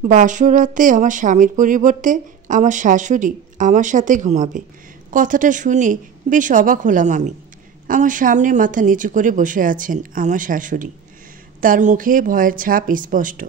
বাসর রাতে আমার স্বামীর পরিবর্তে আমার শাশুড়ি আমার সাথে ঘুমাবে। কথাটা শুনে বেশ অবাক হলাম আমি। আমার সামনে মাথা নিচু করে বসে আছেন আমার শাশুড়ি। তার মুখে ভয়ের ছাপ স্পষ্ট।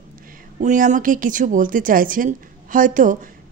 উনি আমাকে কিছু বলতে চাইছেন, হয়তো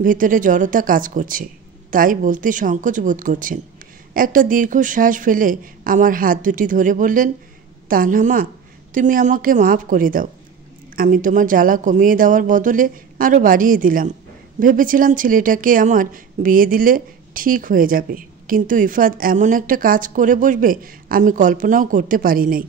ভেতরে জড়তা কাজ করছে, তাই বলতে সংকোচ বোধ করছেন। একটা দীর্ঘশ্বাস ফেলে আমার হাত দুটি ধরে বললেন, তানহা মা, তুমি আমাকে মাফ করে দাও। আমি তোমার জ্বালা কমিয়ে দেওয়ার বদলে আরও বাড়িয়ে দিলাম। ভেবেছিলাম ছেলেটাকে আমার বিয়ে দিলে ঠিক হয়ে যাবে, কিন্তু ইফাত এমন একটা কাজ করে বসবে আমি কল্পনাও করতে পারি নাই।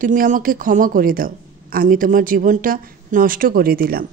তুমি আমাকে ক্ষমা করে দাও, আমি তোমার জীবনটা নষ্ট করে দিলাম।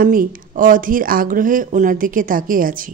আমি অধীর আগ্রহে ওনার দিকে তাকিয়ে আছি।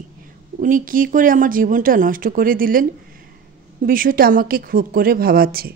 উনি কি করে আমার জীবনটা নষ্ট করে দিলেন? বিষয়টা আমাকে খুব করে ভাবাচ্ছে।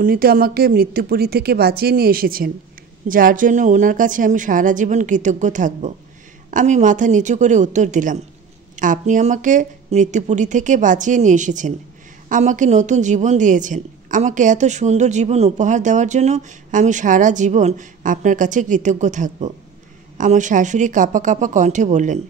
উনি তো আমাকে মৃত্যুপুরী থেকে বাঁচিয়ে নিয়ে এসেছেন, যার জন্য ওনার কাছে আমি সারা জীবন কৃতজ্ঞ থাকব। আমি মাথা নিচু করে উত্তর দিলাম, আপনি আমাকে মৃত্যুপুরী থেকে বাঁচিয়ে নিয়ে এসেছেন, আমাকে নতুন জীবন দিয়েছেন। আমাকে এত সুন্দর জীবন উপহার দেওয়ার জন্য আমি সারা জীবন আপনার কাছে কৃতজ্ঞ থাকব। আমার শাশুড়ি কাঁপা কাঁপা কণ্ঠে বললেন,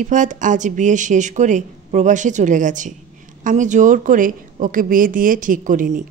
ইফাত আজ বিয়ে শেষ করে প্রবাসে চলে গেছে। আমি জোর করে ওকে বিয়ে দিয়ে ঠিক করিনি।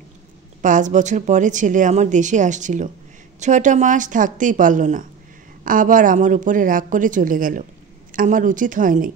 5 বছর পরে ছেলে আমার দেশে আসছিল, 6টা মাস থাকতেই পারল না, আবার আমার উপরে রাগ করে চলে গেল। আমার উচিত হয়নি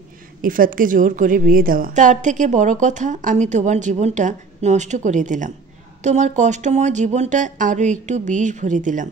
ইফাতকে জোর করে বিয়ে দেওয়া। তার থেকে বড় কথা, আমি তোমার জীবনটা নষ্ট করে দিলাম। তোমার কষ্টময় জীবনটা আরও একটু বিষ ভরে দিলাম।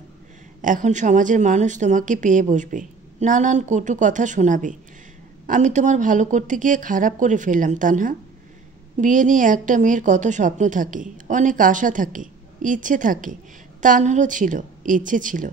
এখন সমাজের মানুষ তোমাকে পেয়ে বসবে, নানান কটু কথা শোনাবে। আমি তোমার ভালো করতে গিয়ে খারাপ করে ফেললাম তানহা। বিয়ে নিয়ে একটা মেয়ের কত স্বপ্ন থাকে, অনেক আশা থাকে, ইচ্ছে থাকে। তানহারও ছিল, ইচ্ছে ছিল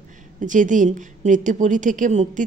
যেদিন মৃত্যুপুরী থেকে মুক্তি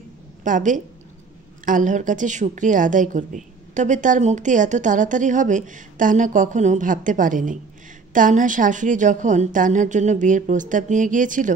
পাবে আল্লাহর কাছে শুকরিয়া আদায় করবে। তবে তার মুক্তি এত তাড়াতাড়ি হবে তানহা কখনো ভাবতে পারেনি। তানহার শাশুড়ি যখন তানহার জন্য বিয়ের প্রস্তাব নিয়ে গিয়েছিল,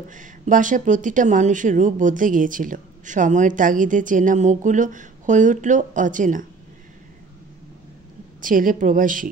বাসায় প্রতিটা মানুষের রূপ বদলে গিয়েছিল। সময়ের তাগিদে চেনা মুখগুলো হয়ে উঠল অচেনা। ছেলে প্রবাসী,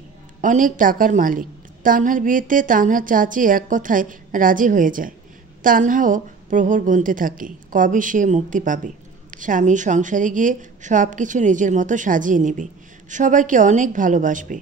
অনেক টাকার মালিক। তানহার বিয়েতে তানহার চাচি এক কথায় রাজি হয়ে যায়। তানহাও প্রহর গুনতে থাকে কবে সে মুক্তি পাবে। স্বামী সংসারে গিয়ে সব কিছু নিজের মতো সাজিয়ে নেবে, সবাইকে অনেক ভালোবাসবে।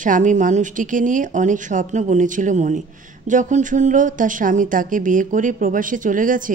স্বামী মানুষটিকে নিয়ে অনেক স্বপ্ন বুনেছিল মনে। যখন শুনল তার স্বামী তাকে বিয়ে করে প্রবাসে চলে গেছে,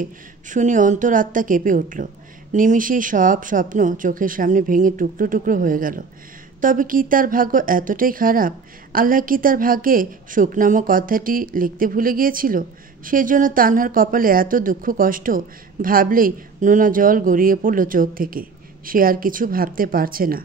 শুনে অন্তরাত্মা কেঁপে উঠল। নিমিষেই সব স্বপ্ন চোখের সামনে ভেঙে টুকরো টুকরো হয়ে গেল। তবে কি তার ভাগ্য এতটাই খারাপ? আল্লাহ কি তার ভাগ্যে সুখ নামক কথাটি লিখতে ভুলে গিয়েছিল? সেজন্য তানহার কপালে এত দুঃখ কষ্ট, ভাবলেই নোনা জল গড়িয়ে পড়ল চোখ থেকে। সে আর কিছু ভাবতে পারছে না।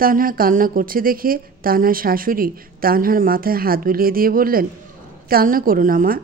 তানহা কান্না করছে দেখে তানহার শাশুড়ি তানহার মাথায় হাত বুলিয়ে দিয়ে বললেন, কান্না করো না মা,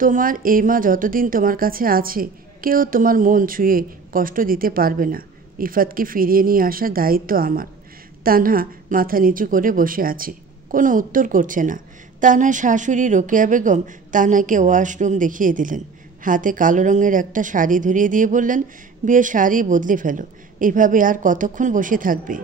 তোমার এই মা যতদিন তোমার কাছে আছে কেউ তোমার মন ছুঁয়ে কষ্ট দিতে পারবে না। ইফাতকে ফিরিয়ে নিয়ে আসার দায়িত্ব আমার। তানহা মাথা নিচু করে বসে আছে, কোনো উত্তর করছে না। তানহার শাশুড়ি রোকেয়া বেগম তানহাকে ওয়াশরুম দেখিয়ে দিলেন। হাতে কালো রঙের একটা শাড়ি ধরিয়ে দিয়ে বললেন, বিয়ের শাড়ি বদলে ফেলো, এভাবে আর কতক্ষণ বসে থাকবে?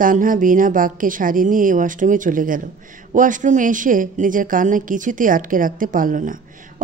তানহা বিনা বাক্যে শাড়ি নিয়ে ওয়াশরুমে চলে গেল। ওয়াশরুমে এসে নিজের কান্না কিছুতেই আটকে রাখতে পারল না,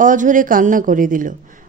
অঝরে কান্না করে দিল।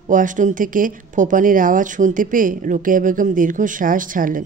ওয়াশরুম থেকে ফোপানির আওয়াজ শুনতে পেয়ে রোকেয়া বেগম দীর্ঘ শ্বাস ছাড়লেন।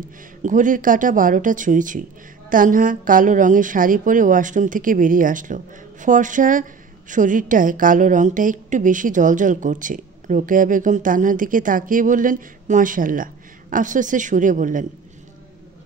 ঘড়ির কাঁটা 12টা ছুঁই ছুঁই। তানহা কালো রঙের শাড়ি পরে ওয়াশরুম থেকে বেরিয়ে আসলো। ফর্সা শরীরটায় কালো রঙটা একটু বেশি জলজল করছে। রোকেয়া বেগম তানহার দিকে তাকিয়ে বললেন, মাশাল্লাহ। আফসোসের সুরে বললেন,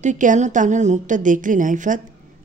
তুই কেন তানহার মুখটা দেখলি না ইফাত?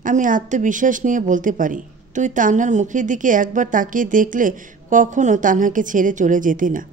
আমি আত্মবিশ্বাস নিয়ে বলতে পারি, তুই তানহার মুখের দিকে একবার তাকিয়ে দেখলে কখনো তানহাকে ছেড়ে চলে যেতি না।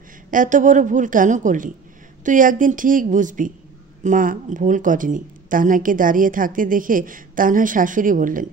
এত বড় ভুল কেন করলি? তুই একদিন ঠিক বুঝবি। মা ভুল করেনি। তানহাকে দাঁড়িয়ে থাকতে দেখে তানহার শাশুড়ি বললেন,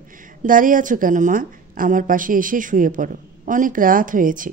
দাঁড়িয়ে আছো কেন মা? আমার পাশে এসে শুয়ে পড়ো, অনেক রাত হয়েছে।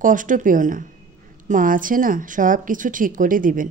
কষ্ট পেও না, মা আছে না, সব কিছু ঠিক করে দিবেন।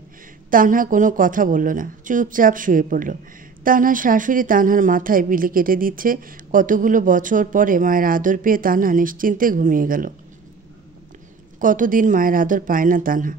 তানহা কোনো কথা বলল না, চুপচাপ শুয়ে পড়ল। তানহার শাশুড়ি তানহার মাথায় বিলি কেটে দিচ্ছে। কতগুলো বছর পরে মায়ের আদর পেয়ে তানহা নিশ্চিন্তে ঘুমিয়ে গেল। কতদিন মায়ের আদর পায় না তানহা।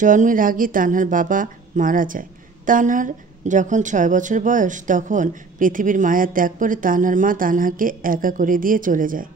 জন্মের আগে তানহার বাবা মারা যায়। তানহার যখন 6 বছর বয়স, তখন পৃথিবীর মায়া ত্যাগ করে তানহার মা তানহাকে একা করে দিয়ে চলে যায়।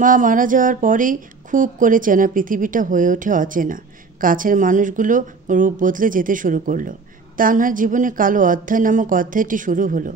মা মারা যাওয়ার পরেই খুব করে চেনা পৃথিবীটা হয়ে ওঠে অচেনা। কাছের মানুষগুলো রূপ বদলে যেতে শুরু করলো। তানহার জীবনে কালো অধ্যায় নামক অধ্যায়টি শুরু হলো।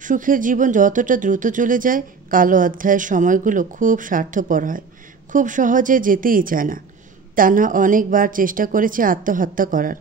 সুখের জীবন যতটা দ্রুত চলে যায়, কালো অধ্যায়ের সময়গুলো খুব স্বার্থপর হয়, খুব সহজে যেতেই চায় না। তানহা অনেকবার চেষ্টা করেছে আত্মহত্যা করার,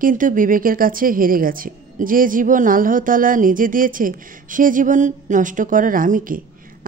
কিন্তু বিবেকের কাছে হেরে গেছে। যে জীবন আল্লাহ তাআলা নিজে দিয়েছে, সে জীবন নষ্ট করার আমি কে?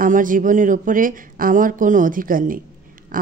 আমার জীবনের ওপরে আমার কোনো অধিকার নেই।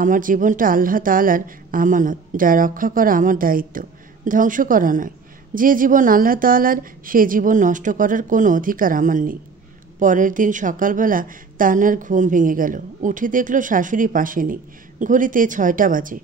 আমার জীবনটা আল্লাহ তাআলার আমানত, যা রক্ষা করা আমার দায়িত্ব, ধ্বংস করা নয়। যে জীবন আল্লাহ তাআলার, সে জীবন নষ্ট করার কোনো অধিকার আমার নেই। পরের দিন সকালবেলা তানহার ঘুম ভেঙে গেল। উঠে দেখল শাশুড়ি পাশে নেই। ঘড়িতে 6টা বাজে।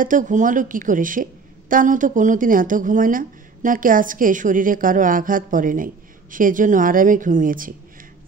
এত ঘুমালো কি করে সে? তানহা তো কোনোদিন এত ঘুমায় না। নাকি আজকে শরীরে কারো আঘাত পড়ে নাই, সেজন্য আরামে ঘুমিয়েছে।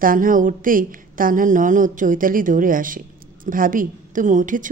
তানহা উঠতেই তানহার ননদ চৈতালি দৌড়ে আসে। ভাবি, তুমি উঠেছ?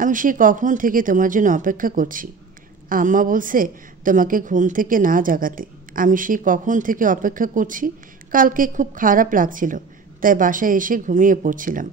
আমি সেই কখন থেকে তোমার জন্য অপেক্ষা করছি। আম্মা বলছে তোমাকে ঘুম থেকে না জাগাতে। আমি সেই কখন থেকে অপেক্ষা করছি। কালকে খুব খারাপ লাগছিল, তাই বাসায় এসে ঘুমিয়ে পড়ছিলাম।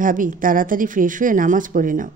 ভাবি, তাড়াতাড়ি ফ্রেশ হয়ে নামাজ পড়ে নাও।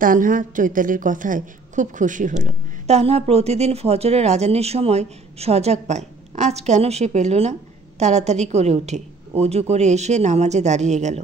তানহা চৈতালির কথায় খুব খুশি হলো। তানহা প্রতিদিন ফজরের আজানের সময় সজাগ পায়। আজ কেন সে পেল না? তাড়াতাড়ি করে উঠে অজু করে এসে নামাজে দাঁড়িয়ে গেল।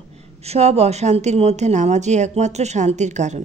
সব অশান্তির মধ্যে নামাজই একমাত্র শান্তির কারণ।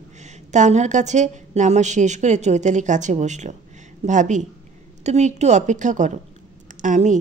তানহার কাছে নামাজ শেষ করে চৈতালি কাছে বসল। ভাবি, তুমি একটু অপেক্ষা করো, আমি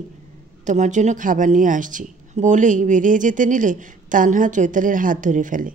তোমার জন্য খাবার নিয়ে আসছি। বলেই বেরিয়ে যেতে নিলে তানহা চৈতালির হাত ধরে ফেলে।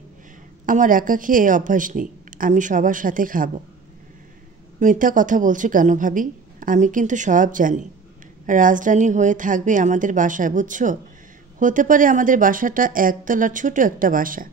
আমার একা খেয়ে অভ্যাস নেই, আমি সবার সাথে খাবো। মিথ্যা কথা বলছো কেন ভাবি? আমি কিন্তু সব জানি। রাজরানী হয়ে থাকবে আমাদের বাসায়, বুঝছো? হতে পারে আমাদের বাসাটা একতলার ছোট একটা বাসা,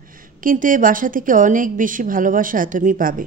কিন্তু এই বাসা থেকে অনেক বেশি ভালোবাসা তুমি পাবে।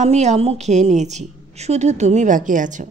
আমি আম্মু খেয়ে নিয়েছি, শুধু তুমি বাকি আছো।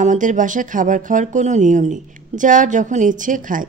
আমাদের বাসায় খাবার খাওয়ার কোনো নিয়ম নেই, যার যখন ইচ্ছে খায়।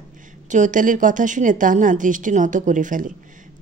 চৈতালির কথা শুনে তানহা দৃষ্টি নত করে ফেলে।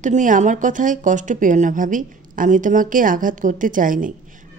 তুমি আমার কথায় কষ্ট পেও না ভাবি, আমি তোমাকে আঘাত করতে চাই নাই।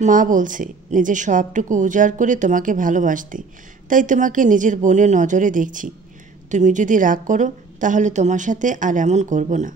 মা বলছে নিজের সবটুকু উজাড় করে তোমাকে ভালোবাসতে, তাই তোমাকে নিজের বোনের নজরে দেখছি। তুমি যদি রাগ করো তাহলে তোমার সাথে আর এমন করব না।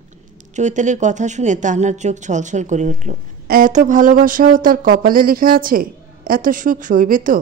চৈতালির কথা শুনে তানহার চোখ ছলছল করে উঠল। এত ভালোবাসাও তার কপালে লেখা আছে? এত সুখ সইবে তো?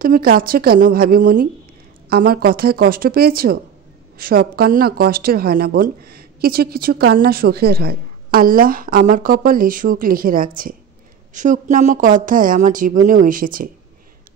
তুমি কাঁদছো কেন ভাবিমণি? আমার কথায় কষ্ট পেয়েছ? সব কান্না কষ্টের হয় না বোন, কিছু কিছু কান্না সুখের হয়। আল্লাহ আমার কপালে সুখ লিখে রাখছে। সুখ নামক অধ্যায় আমার জীবনেও এসেছে।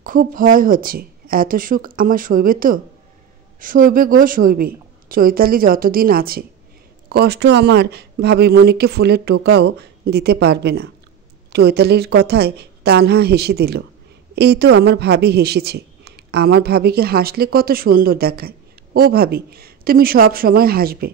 খুব ভয় হচ্ছে, এত সুখ আমার সইবে তো? সইবে গো, সইবে। চৈতালি যতদিন আছে। কষ্ট আমার ভাবিমণিকে ফুলের টোকাও দিতে পারবে না। চৈতালির কথায় তানহা হেসে দিল। এই তো আমার ভাবি হেসেছে। আমার ভাবিকে হাসলে কত সুন্দর দেখায়। ও ভাবি, তুমি সব সময় হাসবে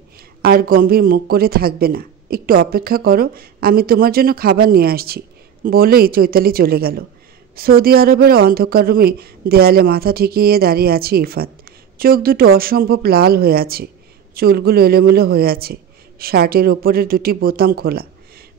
আর গম্ভীর মুখ করে থাকবে না। একটু অপেক্ষা করো, আমি তোমার জন্য খাবার নিয়ে আসছি। বলেই চৈতালি চলে গেল। সৌদি আরবের অন্ধকার রুমে দেয়ালে মাথা ঠেকিয়ে দাঁড়িয়ে আছে ইফাত। চোখ দুটো অসম্ভব লাল হয়ে আছে, চুলগুলো এলোমেলো হয়ে আছে। শার্টের ওপরের দুটি বোতাম খোলা।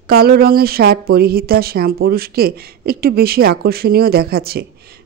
কালো রঙের শার্ট পরিহিতা শ্যামপুরুষকে একটু বেশি আকর্ষণীয় দেখাচ্ছে।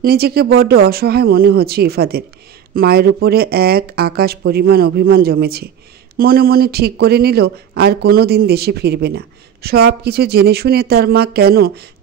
নিজেকে বড্ড অসহায় মনে হচ্ছে ইফাদের। মায়ের উপরে এক আকাশ পরিমাণ অভিমান জমেছে। মনে মনে ঠিক করে নিল আর কোনো দিন দেশে ফিরবে না। সব কিছু জেনে শুনে তার মা কেন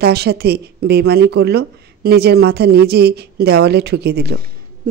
তার সাথে বেইমানি করলো? নিজের মাথা নিজেই দেওয়ালে ঠুকে দিল।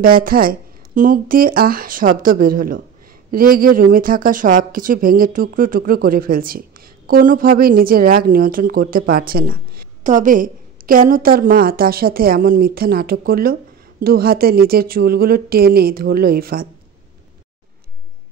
ব্যথায় মুখ দিয়ে আহ শব্দ বের হলো। রেগে রুমে থাকা সব কিছু ভেঙে টুকরো টুকরো করে ফেলছে। কোনোভাবেই নিজের রাগ নিয়ন্ত্রণ করতে পারছে না। তবে কেন তার মা তার সাথে এমন মিথ্যা নাটক করলো? দু হাতে নিজের চুলগুলো টেনে ধরল ইফাত।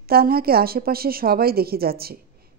তানহাকে আশেপাশে সবাই দেখে যাচ্ছে।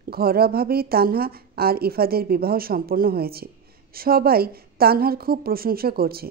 ঘরোয়াভাবেই তানহা আর ইফাদের বিবাহ সম্পন্ন হয়েছে। সবাই তানহার খুব প্রশংসা করছে।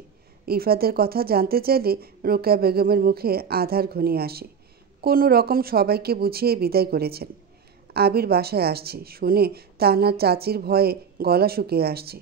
ইফাদের কথা জানতে চাইলে রোকেয়া বেগমের মুখে আধার ঘনিয়ে আসে। কোনো রকম সবাইকে বুঝিয়ে বিদায় করেছেন। আবির বাসায় আসছে শুনে তানহার চাচির ভয়ে গলা শুকিয়ে আসছে।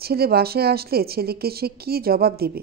ছেলে বাসায় আসলে ছেলেকে সে কী জবাব দিবে?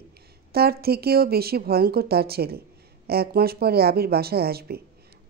তার থেকেও বেশি ভয়ঙ্কর তার ছেলে। 1 মাস পরে আবির বাসায় আসবে।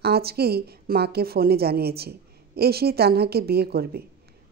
আজকেই মাকে ফোনে জানিয়েছে এসেই তানহাকে বিয়ে করবে।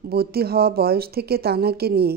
বুদ্ধি হওয়া বয়স থেকে তানহাকে নিয়ে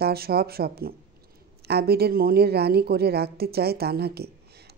তার সব স্বপ্ন। আবিরের মনের রানী করে রাখতে চায় তানহাকে।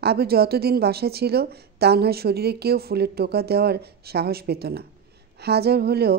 আবির যতদিন বাসায় ছিল তানহার শরীরে কেউ ফুলের টোকা দেওয়ার সাহস পেত না। হাজার হলেও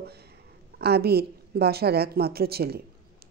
আবির বাসার একমাত্র ছেলে।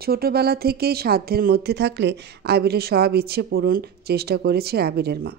ছোটবেলা থেকেই সাধ্যের মধ্যে থাকলে আবিরের সব ইচ্ছে পূরণ চেষ্টা করেছে আবিরের মা।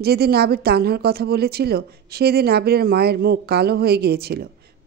যেদিন আবির তানহার কথা বলেছিল সেদিন আবিরের মায়ের মুখ কালো হয়ে গিয়েছিল।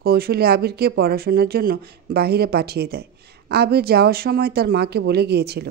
কৌশলে আবিরকে পড়াশোনার জন্য বাহিরে পাঠিয়ে দেয়। আবির যাওয়ার সময় তার মাকে বলে গিয়েছিল,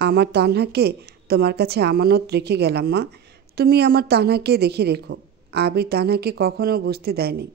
আমার তানহাকে তোমার কাছে আমানত রেখে গেলাম মা, তুমি আমার তানহাকে দেখে রেখো। আবির তানহাকে কখনো বুঝতে দেয়নি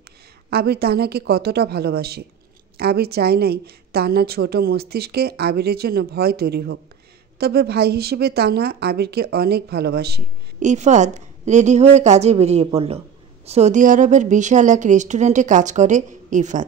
আবির তানহাকে কতটা ভালোবাসে। আবির চায় নাই তানহার ছোট মস্তিষ্কে আবিরের জন্য ভয় তৈরি হোক। তবে ভাই হিসেবে তানহা আবিরকে অনেক ভালোবাসে। ইফাত রেডি হয়ে কাজে বেরিয়ে পড়ল। সৌদি আরবের বিশাল এক রেস্টুরেন্টে কাজ করে ইফাত।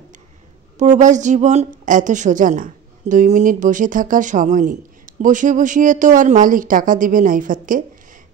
প্রবাস জীবন এত সোজা না। 2 মিনিট বসে থাকার সময় নেই। বসিয়ে তো আর মালিক টাকা দিবে না ইফাতকে।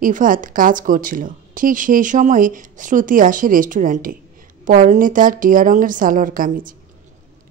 ইফাত কাজ করছিল। ঠিক সেই সময়ে শ্রুতি আসে রেস্টুরেন্টে। পরনে তার টিয়া রঙের সালোয়ার কামিজ।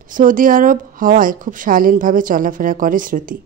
সৌদি আরব হওয়ায় খুব শালীনভাবে চলাফেরা করে শ্রুতি।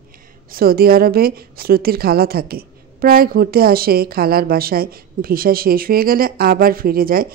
সৌদি আরবে শ্রুতির খালা থাকে। প্রায় ঘুরতে আসে খালার বাসায়। ভিসা শেষ হয়ে গেলে আবার ফিরে যায়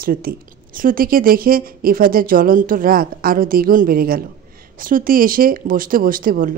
শ্রুতি। শ্রুতিকে দেখে ইফাদের জ্বলন্ত রাগ আরও দ্বিগুণ বেড়ে গেল। শ্রুতি এসে বসতে বসতে বলল,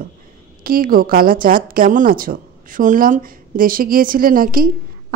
কি গো কালা চাঁদ, কেমন আছো? শুনলাম দেশে গিয়েছিলে নাকি?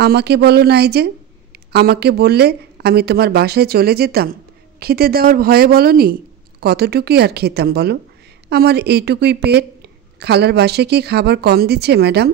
আমাকে বলো নাই যে? আমাকে বললে আমি তোমার বাসায় চলে যেতাম। খেতে দেওয়ার ভয়ে বলনি? কতটুকুই আর খেতাম বলো? আমার এইটুকুই পেট। খালার বাসায় কি খাবার কম দিচ্ছে ম্যাডাম?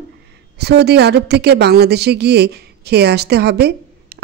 সৌদি আরব থেকে বাংলাদেশে গিয়ে খেয়ে আসতে হবে।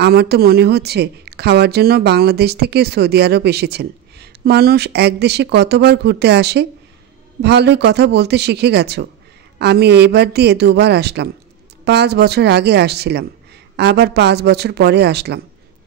আমার তো মনে হচ্ছে খাওয়ার জন্য বাংলাদেশ থেকে সৌদি আরব এসেছেন। মানুষ এক দেশে কতবার ঘুরতে আসে। ভালোই কথা বলতে শিখে গেছো। আমি এবার দিয়ে 2 বার আসলাম। 5 বছর আগে আসছিলাম, আবার 5 বছর পরে আসলাম।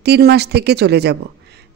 3 মাস থেকে চলে যাব।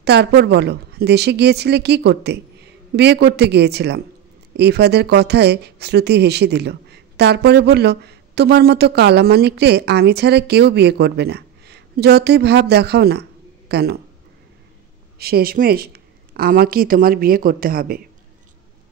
তারপর বলো, দেশে গিয়েছিলে কি করতে? বিয়ে করতে গিয়েছিলাম। ইফাদের কথায় শ্রুতি হেসে দিল। তারপরে বলল, তোমার মতো কালামানিকরে আমি ছাড়া কেউ বিয়ে করবে না, যতই ভাব দেখাও না কেন। শেষমেশ আমাকেই তোমার বিয়ে করতে হবে।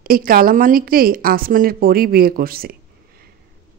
এই কালামানিকরেই আসমানের পরই বিয়ে করছে।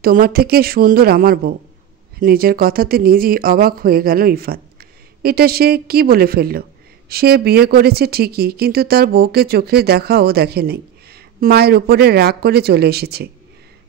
তোমার থেকে সুন্দর আমার বউ। নিজের কথাতে নিজেই অবাক হয়ে গেল ইফাত। এটা সে কি বলে ফেলল? সে বিয়ে করেছে ঠিকই, কিন্তু তার বউকে চোখের দেখাও দেখে নাই। মায়ের উপরে রাগ করে চলে এসেছে।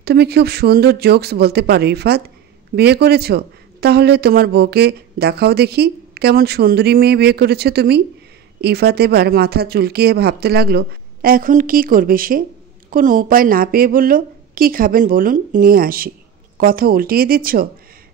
তুমি খুব সুন্দর জোকস বলতে পারো ইফাত। বিয়ে করেছ? তাহলে তোমার বউকে দেখাও দেখি, কেমন সুন্দরী মেয়ে বিয়ে করেছো তুমি। ইফাত এবার মাথা চুলকিয়ে ভাবতে লাগলো, এখন কি করবে সে। কোনো উপায় না পেয়ে বলল, কি খাবেন বলুন, নিয়ে আসি। কথা উল্টিয়ে দিচ্ছ।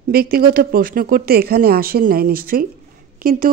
ব্যক্তিগত প্রশ্ন করতে এখানে আসেন নাই নিশ্চয়ই। কিন্তু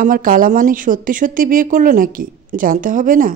আমার কালামানিক সত্যি সত্যি বিয়ে করলো নাকি জানতে হবে না?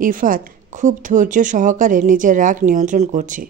ইফাত খুব ধৈর্য সহকারে নিজের রাগ নিয়ন্ত্রণ করছে।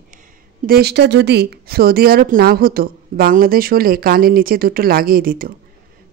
দেশটা যদি সৌদি আরব না হতো, বাংলাদেশ হলে কানের নিচে দুটো লাগিয়ে দিত।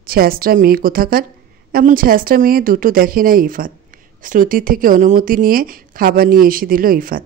ছ্যাঁচড়া মেয়ে কোথাকার। এমন ছ্যাঁচড়া মেয়ে দুটো দেখে নাই ইফাত। শ্রুতি থেকে অনুমতি নিয়ে খাবার নিয়ে এসে দিল ইফাত।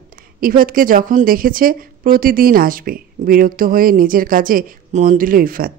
ইফাতকে যখন দেখেছে প্রতিদিন আসবে, বিরক্ত হয়ে নিজের কাজে মন দিল ইফাত।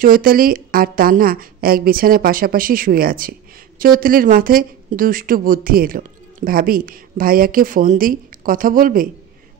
চৈতালি আর তান্না এক বিছানায় পাশাপাশি শুয়ে আছে। চৈতালির মাথায় দুষ্টু বুদ্ধি এলো। ভাবি, ভাইয়াকে ফোন দিই, কথা বলবে।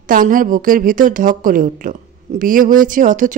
তানহার বুকের ভিতর ধক করে উঠল। বিয়ে হয়েছে অথচ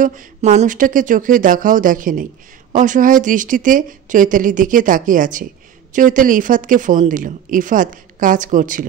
মানুষটাকে চোখের দেখাও দেখে নেই। অসহায় দৃষ্টিতে চৈতালির দিকে তাকিয়ে আছে। চৈতালি ইফাতকে ফোন দিল। ইফাত কাজ করছিল।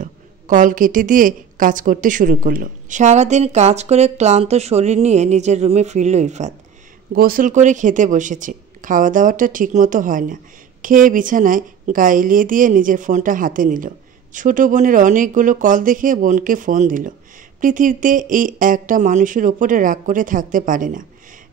কল কেটে দিয়ে কাজ করতে শুরু করলো। সারাদিন কাজ করে ক্লান্ত শরীর নিয়ে নিজের রুমে ফিরল ইফাত। গোসল করে খেতে বসেছে। খাওয়া দাওয়াটা ঠিকমতো হয় না। খেয়ে বিছানায় গা এলিয়ে দিয়ে নিজের ফোনটা হাতে নিল। ছোট বোনের অনেকগুলো কল দেখে বোনকে ফোন দিল। পৃথিবীতে এই একটা মানুষের ওপরে রাগ করে থাকতে পারে না।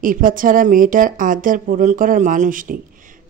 ইফাত ছাড়া মেয়েটার আবদার পূরণ করার মানুষ নেই।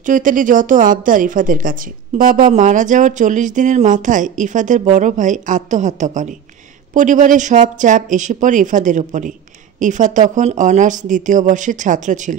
চৈতালি যত আবদার ইফাদের কাছে। বাবা মারা যাওয়ার 40 দিনের মাথায় ইফাদের বড় ভাই আত্মহত্যা করে। পরিবারের সব চাপ এসে পড়ে ইফাদের উপরে। ইফাত তখন অনার্স 2য় বর্ষের ছাত্র ছিল।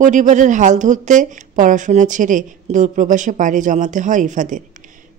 পরিবারের হাল ধরতে পড়াশোনা ছেড়ে দূরপ্রবাসে পাড়ি জমাতে হয় ইফাদের।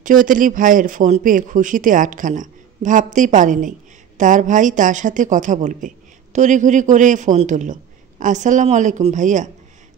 চৈতালি ভাইয়ের ফোন পেয়ে খুশিতে আটখানা। ভাবতেই পারেনি তার ভাই তার সাথে কথা বলবে। তড়িঘড়ি করে ফোন তুলল। আসসালামু আলাইকুম ভাইয়া,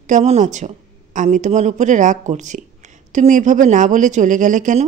কেমন আছো? আমি তোমার উপরে রাগ করছি। তুমি এভাবে না বলে চলে গেলে কেন?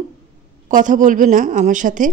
কথা বলবে না আমার সাথে?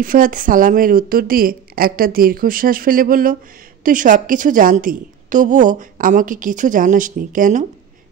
ইফাত সালামের উত্তর দিয়ে একটা দীর্ঘশ্বাস ফেলে বলল, তুই সব কিছু জানতি, তবুও আমাকে কিছু জানাসনি কেন?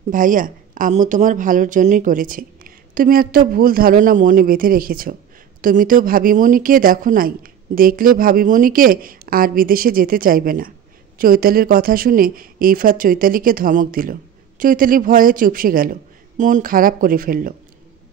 ভাইয়া, আম্মু তোমার ভালোর জন্যই করেছে। তুমি একটা ভুল ধারণা মনে বেঁধে রেখেছ। তুমি তো ভাবিমণিকে দেখো নাই। দেখলে ভাবিমণিকে আর বিদেশে যেতে চাইবে না। চৈতালির কথা শুনে ইফাত চৈতালিকে ধমক দিল। চৈতালি ভয়ে চুপসে গেল, মন খারাপ করে ফেলল।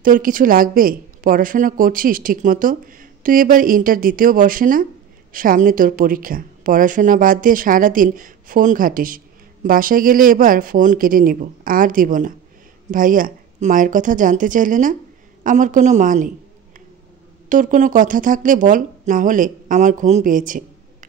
তোর কিছু লাগবে? পড়াশোনা করছিস ঠিকমতো? তুই এবার ইন্টার দিতেও বসে না? সামনে তোর পরীক্ষা। পড়াশোনা বাদ দিয়ে সারাদিন ফোন ঘাটিস। বাসায় গেলে এবার ফোন কেড়ে নেব, আর দিব না। ভাইয়া, মায়ের কথা জানতে চাইলে না? আমার কোনো মা নেই। তোর কোনো কথা থাকলে বল, না হলে আমার ঘুম পেয়েছে,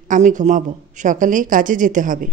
আমি ঘুমাবো, সকালে কাজে যেতে হবে।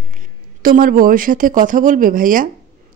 তোমার বউয়ের সাথে কথা বলবে ভাইয়া?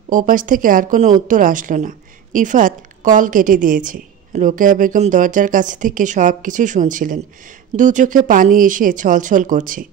ওপাশ থেকে আর কোনো উত্তর আসলো না। ইফাত কল কেটে দিয়েছে। রোকেয়া বেগম দরজার কাছে থেকে সব কিছু শুনছিলেন। দু চোখে পানি এসে ছলছল করছে।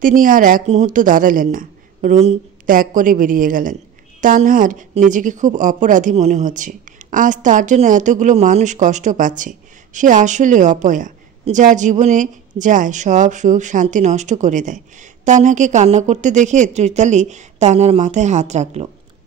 তিনি আর এক মুহূর্ত দাঁড়ালেন না, রুম ত্যাগ করে বেরিয়ে গেলেন। তানহার নিজেকে খুব অপরাধী মনে হচ্ছে। আজ তার জন্য এতগুলো মানুষ কষ্ট পাচ্ছে। সে আসলে অপয়া, যার জীবনে যায় সব সুখ শান্তি নষ্ট করে দেয়। তানহাকে কান্না করতে দেখে চৈতালি তানহার মাথায় হাত রাখল।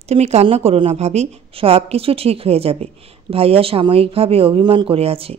তুমি কান্না করো না ভাবি, সব কিছু ঠিক হয়ে যাবে। ভাইয়া সাময়িকভাবে অভিমান করে আছে।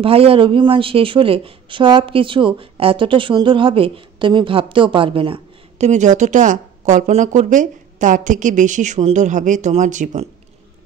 ভাইয়ার অভিমান শেষ হলে সব কিছু এতটা সুন্দর হবে তুমি ভাবতেও পারবে না। তুমি যতটা কল্পনা করবে তার থেকে বেশি সুন্দর হবে তোমার জীবন।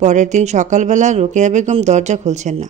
পরের দিন সকালবেলা রোকেয়া বেগম দরজা খুলছেন না।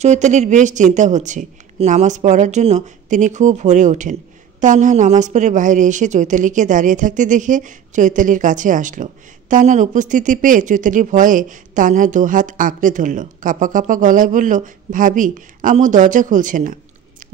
চৈতালির বেশ চিন্তা হচ্ছে। নামাজ পড়ার জন্য তিনি খুব ভোরে ওঠেন। তানহা নামাজ পড়ে বাইরে এসে চৈতালিকে দাঁড়িয়ে থাকতে দেখে চৈতালির কাছে আসলো। তানহার উপস্থিতি পেয়ে চৈতালি ভয়ে তানহার দু হাত আঁকড়ে ধরল। কাঁপা কাঁপা গলায় বলল, ভাবি, আম্মু দরজা খুলছে না।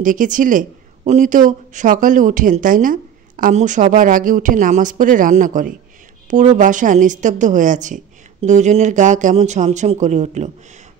ডেকেছিলে? উনি তো সকালে উঠেন, তাই না? আম্মু সবার আগে উঠে নামাজ পড়ে রান্না করে। পুরো বাসা নিস্তব্ধ হয়ে আছে। দুজনের গা কেমন ছমছম করে উঠল।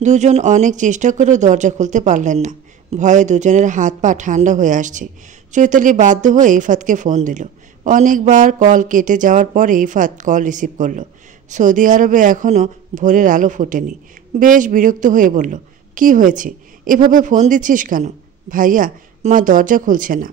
দুজন অনেক চেষ্টা করেও দরজা খুলতে পারলেন না। ভয়ে দুজনের হাত পা ঠান্ডা হয়ে আসছে। চৈতালি বাধ্য হয়ে ইফাতকে ফোন দিল। অনেকবার কল কেটে যাওয়ার পরে ইফাত কল রিসিভ করলো। সৌদি আরবে এখনও ভোরের আলো ফোটেনি। বেশ বিরক্ত হয়ে বলল, কি হয়েছে? এভাবে ফোন দিচ্ছিস কেন? ভাইয়া, মা দরজা খুলছে না।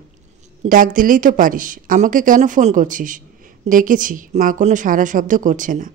ডাক দিলেই তো পারিস, আমাকে কেন ফোন করছিস? ডেকেছি, মা কোনো সাড়া শব্দ করছে না।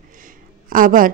আবার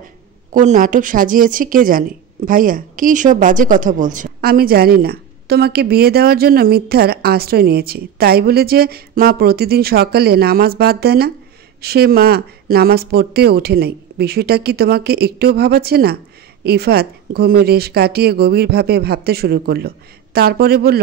কোন নাটক সাজিয়েছে কে জানে। ভাইয়া, কী সব বাজে কথা বলছো? আমি জানি না। তোমাকে বিয়ে দেওয়ার জন্য মিথ্যার আশ্রয় নিয়েছি, তাই বলে যে মা প্রতিদিন সকালে নামাজ বাদ দেয় না, সে মা নামাজ পড়তেও ওঠে নাই, বিষয়টা কি তোমাকে একটুও ভাবাচ্ছে না? ইফাত ঘুমের রেশ কাটিয়ে গভীরভাবে ভাবতে শুরু করলো। তারপরে বলল,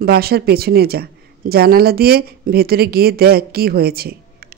বাসার পেছনে যা, জানালা দিয়ে ভেতরে গিয়ে দেখ কি হয়েছে,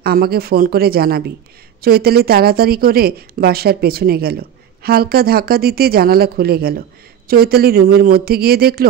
আমাকে ফোন করে জানাবি। চৈতালি তাড়াতাড়ি করে বাসার পেছনে গেল। হালকা ধাক্কা দিতে জানালা খুলে গেল। চৈতালি রুমের মধ্যে গিয়ে দেখল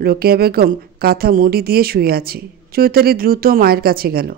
রোকেয়া বেগম কাঁথা মুড়ি দিয়ে শুয়ে আছে। চৈতালি দ্রুত মায়ের কাছে গেল।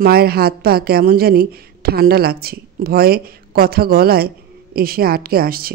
মায়ের হাত পা কেমন জানি ঠান্ডা লাগছে। ভয়ে কথা গলায় এসে আটকে আসছে।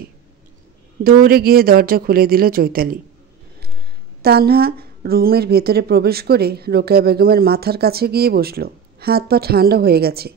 দৌড়ে গিয়ে দরজা খুলে দিল চৈতালি। তানহা রুমের ভেতরে প্রবেশ করে রোকেয়া বেগমের মাথার কাছে গিয়ে বসল। হাত পা ঠান্ডা হয়ে গেছে।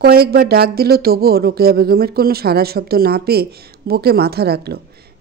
কয়েকবার ডাক দিল, তবুও রোকেয়া বেগমের কোনো সাড়া শব্দ না পেয়ে বুকে মাথা রাখল।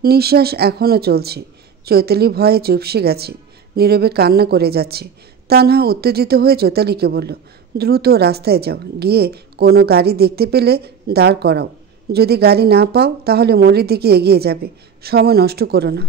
নিঃশ্বাস এখনও চলছে। চৈতালি ভয়ে চুপসে গেছে, নীরবে কান্না করে যাচ্ছে। তানহা উত্তেজিত হয়ে চৈতালিকে বলল, দ্রুত রাস্তায় যাও, গিয়ে কোনো গাড়ি দেখতে পেলে দাঁড় করাও। যদি গাড়ি না পাও তাহলে মোড়ের দিকে এগিয়ে যাবে, সময় নষ্ট করো না।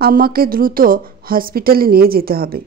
আম্মাকে দ্রুত হসপিটালে নিয়ে যেতে হবে।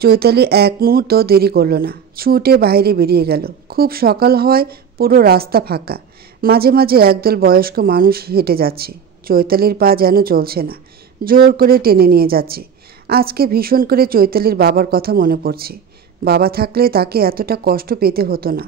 চৈতালি এক মুহূর্ত দেরি করল না, ছুটে বাইরে বেরিয়ে গেল। খুব সকাল হওয়ায় পুরো রাস্তা ফাঁকা। মাঝে মাঝে একদল বয়স্ক মানুষ হেঁটে যাচ্ছে। চৈতালির পা যেন চলছে না, জোর করে টেনে নিয়ে যাচ্ছে। আজকে ভীষণ করে চৈতালির বাবার কথা মনে পড়ছে। বাবা থাকলে তাকে এতটা কষ্ট পেতে হতো না।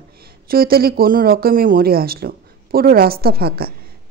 চৈতালি কোনো রকমে মরে আসলো। পুরো রাস্তা ফাঁকা।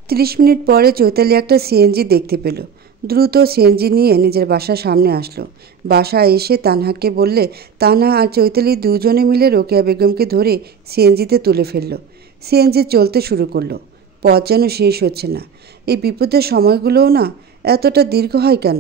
30 মিনিট পরে চৈতালি একটা সিএনজি দেখতে পেল। দ্রুত সিএনজি নিয়ে নিজের বাসার সামনে আসলো। বাসায় এসে তানহাকে বললে তানহা আর চৈতালি দুজনে মিলে রোকেয়া বেগমকে ধরে সিএনজিতে তুলে ফেলল। সিএনজি চলতে শুরু করলো। পথ যেন শেষ হচ্ছে না। এই বিপদের সময়গুলোও না এতটা দীর্ঘ হয় কেন?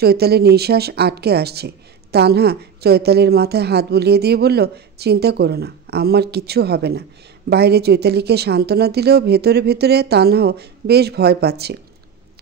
চৈতালির নিঃশ্বাস আটকে আসছে। তানহা চৈতালির মাথায় হাত বুলিয়ে দিয়ে বলল, চিন্তা করো না, আমার কিচ্ছু হবে না। বাইরে চৈতালিকে সান্ত্বনা দিলেও ভেতরে ভেতরে তানহাও বেশ ভয় পাচ্ছে।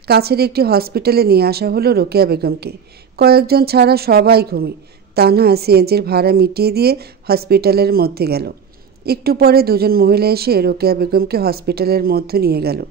কাছের একটি হসপিটালে নিয়ে আসা হলো রোকেয়া বেগমকে। কয়েকজন ছাড়া সবাই ঘুমে। তানহা সিএনজির ভাড়া মিটিয়ে দিয়ে হসপিটালের মধ্যে গেল। একটু পরে দুজন মহিলা এসে রোকেয়া বেগমকে হসপিটালের মধ্যে নিয়ে গেল।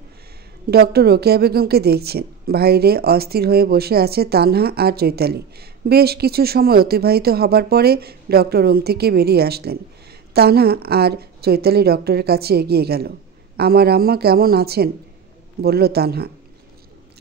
ডক্টর রোকেয়া বেগমকে দেখছেন। বাইরে অস্থির হয়ে বসে আছে তানহা আর চৈতালি। বেশ কিছু সময় অতিবাহিত হবার পরে ডক্টর রুম থেকে বেরিয়ে আসলেন। তানহা আর চৈতালি ডক্টরের কাছে এগিয়ে গেল। আমার আম্মা কেমন আছেন? বলল তানহা।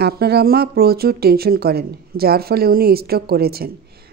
আপনার আম্মা প্রচুর টেনশন করেন, যার ফলে উনি স্ট্রোক করেছেন।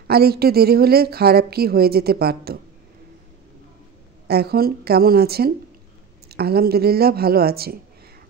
আর একটু দেরি হলে খারাপ কি হয়ে যেতে পারত। এখন কেমন আছেন? আলহামদুলিল্লাহ ভালো আছে।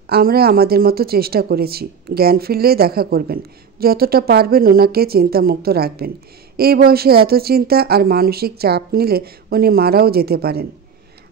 আমরা আমাদের মতো চেষ্টা করেছি। জ্ঞান ফিরলে দেখা করবেন। যতটা পারবেন ওনাকে চিন্তামুক্ত রাখবেন। এই বয়সে এত চিন্তা আর মানসিক চাপ নিলে উনি মারাও যেতে পারেন।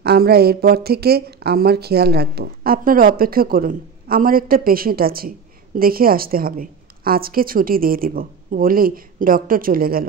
আমরা এরপর থেকে আমার খেয়াল রাখব। আপনারা অপেক্ষা করুন, আমার একটা পেশেন্ট আছে, দেখে আসতে হবে। আজকে ছুটি দিয়ে দিব বলেই ডক্টর চলে গেল।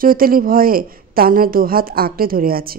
চৈতালি ভয়ে তানহার দুহাত আঁকড়ে ধরে আছে।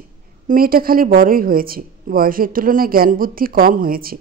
মেয়েটা খালি বড়ই হয়েছে, বয়সের তুলনায় জ্ঞান বুদ্ধি কম হয়েছে।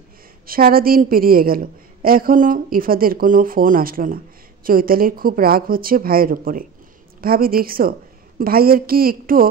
সারাদিন পেরিয়ে গেল, এখনও ইফাদের কোনো ফোন আসলো না। চৈতালির খুব রাগ হচ্ছে ভাইয়ের ওপরে। ভাবি, দেখছো ভাইয়ের কি একটুও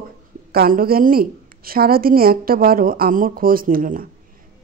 কাণ্ডজ্ঞান নেই? সারাদিনে একটা বারও আম্মুর খোঁজ নিল না।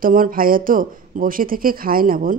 তোমার ভাইয়া তো বসে থেকে খায় না বোন।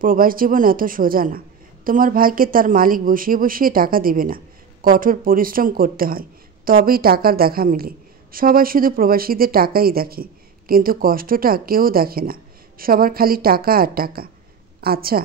প্রবাস জীবন এত সোজা না। তোমার ভাইকে তার মালিক বসিয়ে বসিয়ে টাকা দেবে না, কঠোর পরিশ্রম করতে হয়, তবেই টাকার দেখা মিলে। সবাই শুধু প্রবাসীদের টাকাই দেখে, কিন্তু কষ্টটা কেউ দেখে না। সবার খালি টাকা আর টাকা। আচ্ছা,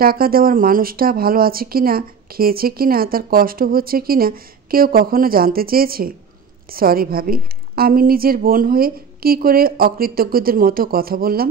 টাকা দেওয়ার মানুষটা ভালো আছে কি না, খেয়েছে কি না, তার কষ্ট হচ্ছে কি না, কেউ কখনো জানতে চেয়েছে? সরি ভাবি, আমি নিজের বোন হয়ে কি করে অকৃতজ্ঞদের মতো কথা বললাম।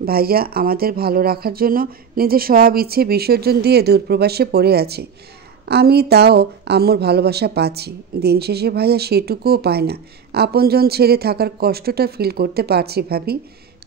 ভাইয়া আমাদের ভালো রাখার জন্য নিজের সব ইচ্ছে বিসর্জন দিয়ে দূরপ্রবাসে পড়ে আছে। আমি তাও আম্মুর ভালোবাসা পাচ্ছি। দিন শেষে ভাইয়া সেটুকুও পায় না। আপনজন ছেড়ে থাকার কষ্টটা ফিল করতে পারছি ভাবি।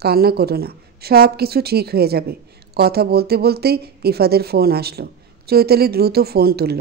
কান্না করো না, সব কিছু ঠিক হয়ে যাবে। কথা বলতে বলতেই ইফাদের ফোন আসলো। চৈতালি দ্রুত ফোন তুলল।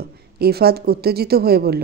ইফাদ উত্তেজিত হয়ে বলল,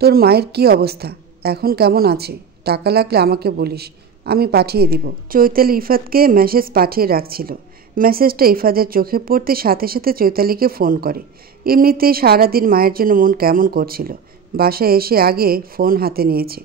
তোর মায়ের কি অবস্থা? এখন কেমন আছে? টাকা লাগলে আমাকে বলিস, আমি পাঠিয়ে দিব। চৈতালি ইফাদকে মেসেজ পাঠিয়ে রাখছিল। মেসেজটা ইফাদের চোখে পড়তে সাথে সাথে চৈতালিকে ফোন করে। এমনিতেই সারাদিন মায়ের জন্য মন কেমন করছিল। বাসায় এসে আগে ফোন হাতে নিয়েছে।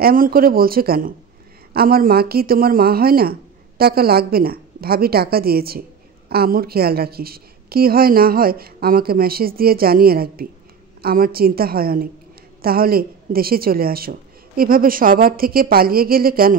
এমন করে বলছো কেন? আমার মা কি তোমার মা হয় না? টাকা লাগবে না, ভাবি টাকা দিয়েছে। আম্মুর খেয়াল রাখিস, কি হয় না হয় আমাকে মেসেজ দিয়ে জানিয়ে রাখবি। আমার চিন্তা হয় অনেক। তাহলে দেশে চলে আসো। এভাবে সবার থেকে পালিয়ে গেলে কেন?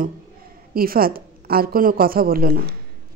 ইফাত আর কোনো কথা বলল না,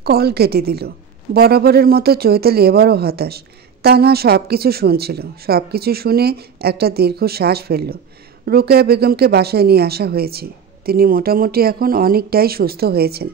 কল কেটে দিল। বরাবরের মতো চৈতালি এবারও হতাশ। তানহা সব কিছু শুনছিল। সব কিছু শুনে একটা দীর্ঘ শ্বাস ফেলল। রোকেয়া বেগমকে বাসায় নিয়ে আসা হয়েছে। তিনি মোটামুটি এখন অনেকটাই সুস্থ হয়েছেন।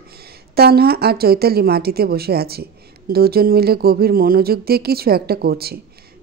তানহা আর চৈতালি মাটিতে বসে আছে। দুজন মিলে গভীর মনোযোগ দিয়ে কিছু একটা করছে।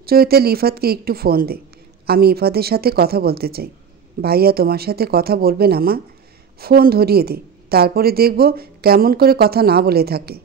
চৈতালি ইফাতকে একটু ফোন দে, আমি ইফাদের সাথে কথা বলতে চাই। ভাইয়া তোমার সাথে কথা বলবে না মা? ফোন ধরিয়ে দে, তারপরে দেখব কেমন করে কথা না বলে থাকে।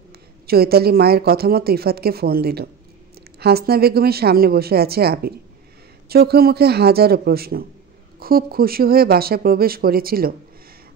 চৈতালি মায়ের কথা মতো ইফাতকে ফোন দিল। হাসনা বেগমের সামনে বসে আছে আবির। চোখে মুখে হাজারো প্রশ্ন। খুব খুশি হয়ে বাসায় প্রবেশ করেছিল।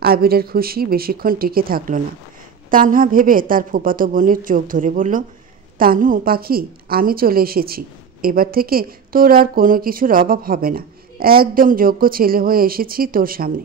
আবিরের খুশি বেশিক্ষণ টিকে থাকল না। তানহা ভেবে তার ফুপাতো বোনের চোখ ধরে বলল, তানু পাখি, আমি চলে এসেছি। এবার থেকে তোর আর কোনো কিছুর অভাব হবে না। একদম যোগ্য ছেলে হয়ে এসেছি তোর সামনে।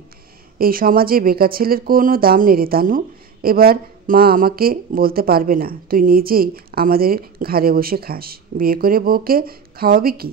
এই সমাজে বেকার ছেলের কোনো দাম নেই রে তানু। এবার মা আমাকে বলতে পারবে না তুই নিজেই আমাদের ঘাড়ে বসে খাস। বিয়ে করে বউকে খাওয়াবি কি?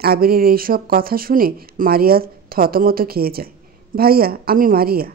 আবিরের এইসব কথা শুনে মারিয়া থতমত খেয়ে যায়। ভাইয়া, আমি মারিয়া।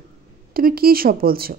তুমি কী সব বলছো?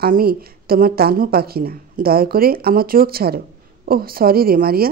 আমি তোমার তানহু পাখি না, দয়া করে আমার চোখ ছাড়ো। ওহ সরি রে মারিয়া,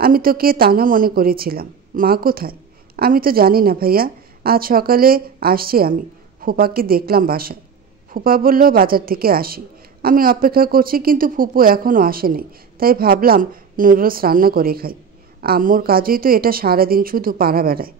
আমি তোকে তানহা মনে করেছিলাম। মা কোথায়? আমি তো জানি না ভাইয়া। আজ সকালে আসছি আমি, ফুপাকে দেখলাম বাসায়। ফুপা বলল বাজার থেকে আসি। আমি অপেক্ষা করছি, কিন্তু ফুপু এখনও আসেনি। তাই ভাবলাম নুডলস রান্না করে খাই। আম্মুর কাজেই তো এটা সারাদিন শুধু পাড়া বেড়ায়।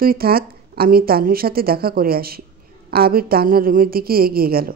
তুই থাক, আমি তানহুর সাথে দেখা করে আসি। আবির তানহার রুমের দিকে এগিয়ে গেল।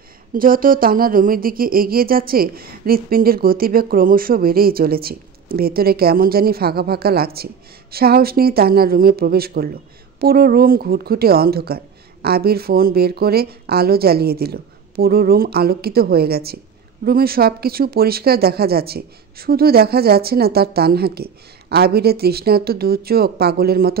যত তানহার রুমের দিকে এগিয়ে যাচ্ছে হৃৎপিণ্ডের গতিবেগ ক্রমশ বেড়েই চলেছে। ভেতরে কেমন জানি ফাঁকা ফাঁকা লাগছে। সাহস নিয়ে তানহার রুমে প্রবেশ করল। পুরো রুম ঘুটঘুটে অন্ধকার। আবির ফোন বের করে আলো জ্বালিয়ে দিল। পুরো রুম আলোকিত হয়ে গেছে। রুমে সব কিছু পরিষ্কার দেখা যাচ্ছে, শুধু দেখা যাচ্ছে না তার তানহাকে। আবিরের তৃষ্ণার্ত দু চোখ পাগলের মতো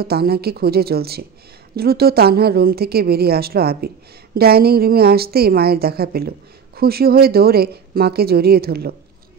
তানহাকে খুঁজে চলছে। দ্রুত তানহার রুম থেকে বেরিয়ে আসলো আবির। ডাইনিং রুমে আসতেই মায়ের দেখা পেল। খুশি হয়ে দৌড়ে মাকে জড়িয়ে ধরল।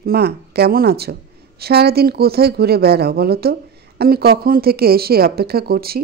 মা, কেমন আছো? সারাদিন কোথায় ঘুরে বেড়াও বলো তো? আমি কখন থেকে এসে অপেক্ষা করছি।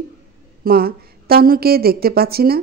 মা, তানুকে দেখতে পাচ্ছি না,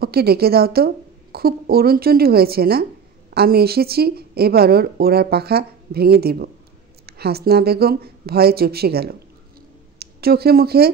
ওকে ডেকে দাও তো। খুব অরুণচণ্ডী হয়েছে না? আমি এসেছি, এবার ওর ওড়ার পাখা ভেঙে দিব। হাসনা বেগম ভয়ে চুপসে গেল। চোখে মুখে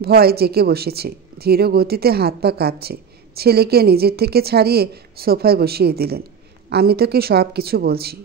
ভয় জেঁকে বসেছে। ধীর গতিতে হাত পা কাঁপছে। ছেলেকে নিজের থেকে ছাড়িয়ে সোফায় বসিয়ে দিলেন। আমি তোকে সব কিছু বলছি।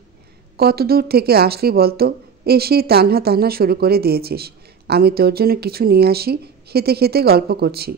কত দূর থেকে আসলি বলতো? এসেই তান্হা তান্হা শুরু করে দিয়েছিস। আমি তোর জন্য কিছু নিয়ে আসি, খেতে খেতে গল্প করছি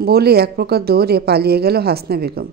বলে এক প্রকার দৌড়ে পালিয়ে গেল হাসনা বেগম।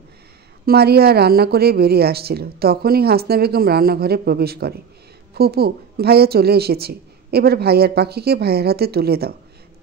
মারিয়া রান্না করে বেরিয়ে আসছিল। তখনই হাসনা বেগম রান্নাঘরে প্রবেশ করে। ফুপু, ভাইয়া চলে এসেছে। এবার ভাইয়ার পাখিকে ভাইয়ার হাতে তুলে দাও।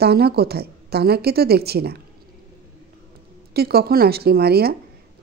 তান্হা কোথায়? তান্হাকে তো দেখছি না। তুই কখন আসলি মারিয়া?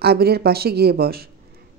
আবিরের পাশে গিয়ে বস।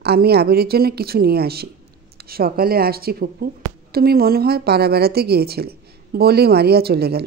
আমি আবিরের জন্য কিছু নিয়ে আসি। সকালে আসছি ফুপু, তুমি মনে হয় পাড়া বেড়াতে গিয়েছিলে বলেই মারিয়া চলে গেল।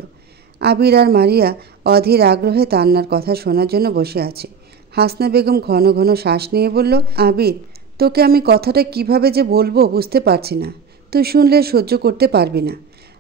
আবির আর মারিয়া অধীর আগ্রহে তান্নার কথা শোনার জন্য বসে আছে। হাসনা বেগম ঘন ঘন শ্বাস নিয়ে বলল, আবির, তোকে আমি কথাটা কিভাবে যে বলবো বুঝতে পারছি না। তুই শুনলে সহ্য করতে পারবি না।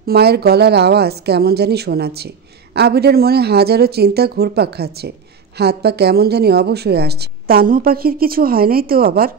মায়ের গলার আওয়াজ কেমন জানি শোনাচ্ছে। আবিরের মনে হাজারো চিন্তা ঘুরপাক খাচ্ছে। হাত পা কেমন জানি অবশ হয়ে আসছে। তানহু পাখির কিছু হয় নাই তো আবার?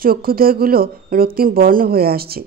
চক্ষুদ্বয়গুলো রক্তিম বর্ণ হয়ে আসছে।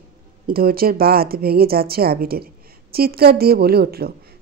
ধৈর্যের বাঁধ ভেঙে যাচ্ছে আবিরের। চিৎকার দিয়ে বলে উঠল,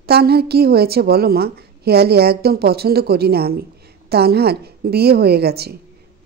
তানহার কি হয়েছে বলো মা? হেয়ালি একদম পছন্দ করি না আমি। তানহার বিয়ে হয়ে গেছে।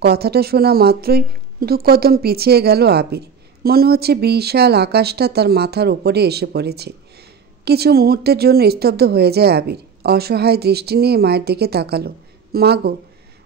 কথাটা শোনা মাত্রই দু কদম পিছিয়ে গেল আবির। মনে হচ্ছে বিশাল আকাশটা তার মাথার উপরে এসে পড়েছে। কিছু মুহূর্তের জন্য স্তব্ধ হয়ে যায় আবির। অসহায় দৃষ্টি নিয়ে মায়ের দিকে তাকালো। মা গো,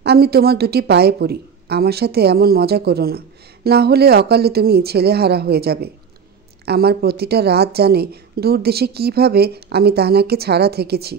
আমি তোমার দুটি পায়ে পড়ি। আমার সাথে এমন মজা করো না, না হলে অকালে তুমি ছেলেহারা হয়ে যাবে। আমার প্রতিটা রাত জানে দূর দেশে কীভাবে আমি তান্হাকে ছাড়া থেকেছি।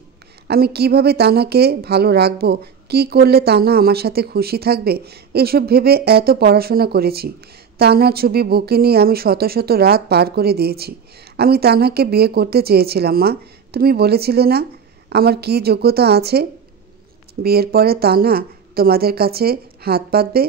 আমি কিভাবে তান্হাকে ভালো রাখবো, কি করলে তান্হা আমার সাথে খুশি থাকবে, এসব ভেবে এত পড়াশোনা করেছি। তান্হার ছবি বুকে নিয়ে আমি শত শত রাত পার করে দিয়েছি। আমি তান্হাকে বিয়ে করতে চেয়েছিলাম মা। তুমি বলেছিলে না আমার কি যোগ্যতা আছে? বিয়ের পরে তান্হা তোমাদের কাছে হাত পাতবে,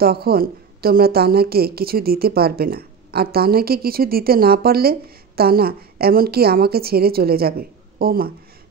তখন তোমরা তান্হাকে কিছু দিতে পারবে না। আর তান্হাকে কিছু দিতে না পারলে তান্হা এমনকি আমাকে ছেড়ে চলে যাবে। ও মা,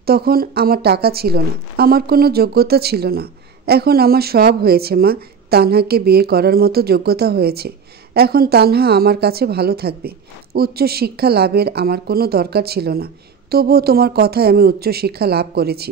তখন আমার টাকা ছিল না, আমার কোনো যোগ্যতা ছিল না। এখন আমার সব হয়েছে মা। তান্হাকে বিয়ে করার মতো যোগ্যতা হয়েছে। এখন তান্হা আমার কাছে ভালো থাকবে। উচ্চ শিক্ষা লাভের আমার কোনো দরকার ছিল না, তবুও তোমার কথায় আমি উচ্চ শিক্ষা লাভ করেছি।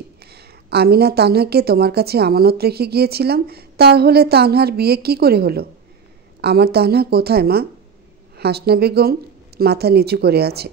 আমি না তান্হাকে তোমার কাছে আমানত রেখে গিয়েছিলাম? তাহলে তান্হার বিয়ে কি করে হলো? আমার তান্হা কোথায় মা? হাসনা বেগম মাথা নিচু করে আছে,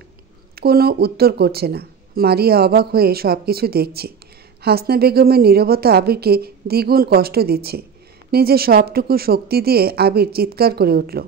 কোনো উত্তর করছে না। মারিয়া অবাক হয়ে সব কিছু দেখছে। হাসনা বেগমের নীরবতা আবিরকে দ্বিগুণ কষ্ট দিচ্ছে। নিজের সবটুকু শক্তি দিয়ে আবির চিৎকার করে উঠল।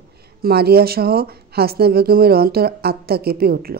মারিয়া সহ হাসনা বেগমের অন্তর আত্মা কেঁপে উঠল।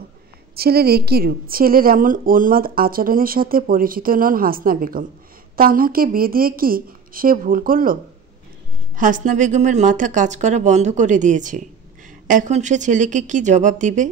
ছেলের একই রূপ, ছেলের এমন উন্মাদ আচরণের সাথে পরিচিত নন হাসনা বেগম। তান্হাকে বিয়ে দিয়ে কি সে ভুল করল? হাসনা বেগমের মাথা কাজ করা বন্ধ করে দিয়েছে। এখন সে ছেলেকে কি জবাব দিবে?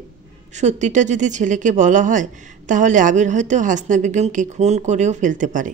সত্যিটা যদি ছেলেকে বলা হয় তাহলে আবির হয়তো হাসনা বেগমকে খুন করেও ফেলতে পারে।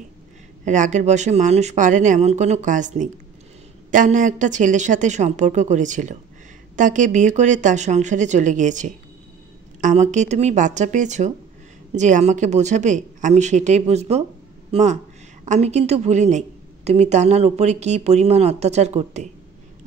রাগের বশে মানুষ পারে না এমন কোনো কাজ নেই। তান্হা একটা ছেলের সাথে সম্পর্ক করেছিল, তাকে বিয়ে করে তার সংসারে চলে গিয়েছে। আমাকে তুমি বাচ্চা পেয়েছ যে আমাকে বোঝাবে, আমি সেটাই বুঝবো। মা, আমি কিন্তু ভুলি নাই তুমি তান্হার উপরে কী পরিমাণ অত্যাচার করতে।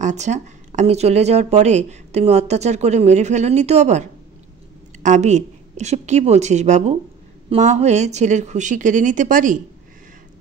আচ্ছা, আমি চলে যাওয়ার পরে তুমি অত্যাচার করে মেরে ফেলোনি তো আবার? আবির, এসব কি বলছিস বাবু? মা হয়ে ছেলের খুশি কেড়ে নিতে পারি?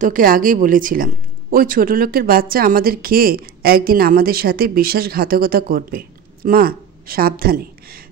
তোকে আগেই বলেছিলাম ওই ছোট লোকের বাচ্চা আমাদের খেয়ে একদিন আমাদের সাথে বিশ্বাসঘাতকতা করবে। মা, সাবধানে।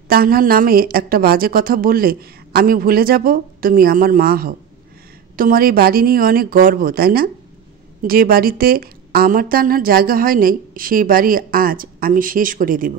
তান্হার নামে একটা বাজে কথা বললে আমি ভুলে যাব তুমি আমার মা হও। তোমার এই বাড়ি নিয়ে অনেক গর্ব, তাই না? যে বাড়িতে আমার তান্হার জায়গা হয় নাই সেই বাড়ি আজ আমি শেষ করে দেব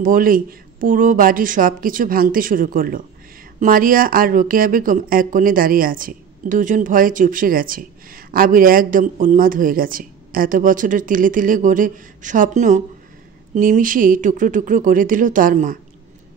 বলেই পুরো বাড়ির সব কিছু ভাঙতে শুরু করলো। মারিয়া আর রোকেয়া বেগম এক কোণে দাঁড়িয়ে আছে। দুজন ভয়ে চুপসে গেছে। আবির একদম উন্মাদ হয়ে গেছে। এত বছরের তিলে তিলে গড়ে স্বপ্ন নিমিষেই টুকরো টুকরো করে দিল তার মা।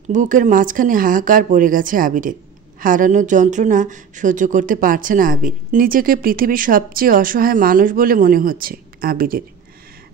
বুকের মাঝখানে হাহাকার পড়ে গেছে আবিরের। হারানোর যন্ত্রণা সহ্য করতে পারছে না আবির। নিজেকে পৃথিবীর সবচেয়ে অসহায় মানুষ বলে মনে হচ্ছে আবিরের।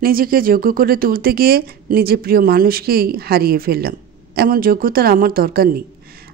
নিজেকে যোগ্য করে তুলতে গিয়ে নিজের প্রিয় মানুষকেই হারিয়ে ফেললাম। এমন যোগ্যতার আমার দরকার নেই।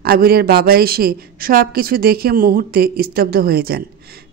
আবিরের বাবা এসে সব কিছু দেখে মুহূর্তে স্তব্ধ হয়ে যান।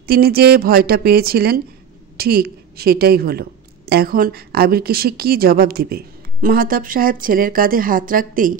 তিনি যে ভয়টা পেয়েছিলেন ঠিক সেটাই হলো। এখন আবিরকে সে কী জবাব দিবে? মাহতাব সাহেব ছেলের কাঁধে হাত রাখতেই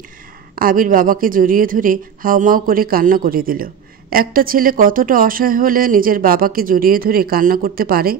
আবির বাবাকে জড়িয়ে ধরে হাউমাউ করে কান্না করে দিল। একটা ছেলে কতটা অসহায় হলে নিজের বাবাকে জড়িয়ে ধরে কান্না করতে পারে?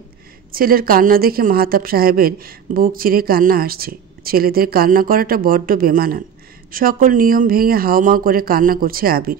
ছেলের কান্না দেখে মাহতাব সাহেবের বুক চিরে কান্না আসছে। ছেলেদের কান্না করাটা বড্ড বেমানান। সকল নিয়ম ভেঙে হাউমাউ করে কান্না করছে আবির।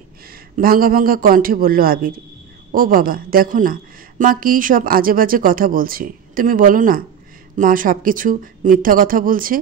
ভাঙা ভাঙা কণ্ঠে বলল আবির, ও বাবা দেখো না, মা কী সব আজে বাজে কথা বলছে। তুমি বলো না মা সব কিছু মিথ্যা কথা বলছে,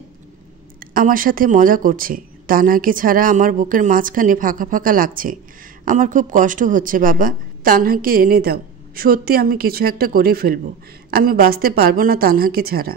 আমার সাথে মজা করছে। তানহাকে ছাড়া আমার বুকের মাঝখানে ফাঁকা ফাঁকা লাগছে। আমার খুব কষ্ট হচ্ছে বাবা, তানহাকে এনে দাও। সত্যি আমি কিছু একটা করে ফেলবো। আমি বাঁচতে পারবো না তানহাকে ছাড়া।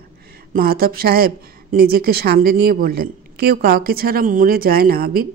মাহতাব সাহেব নিজেকে সামলে নিয়ে বললেন, কেউ কাউকে ছাড়া মরে যায় না আবির।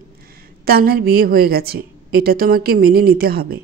তানহার বিয়ে হয়ে গেছে, এটা তোমাকে মেনে নিতে হবে।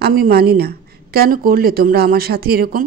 আমি মানি না। কেন করলে তোমরা আমার সাথে এরকম?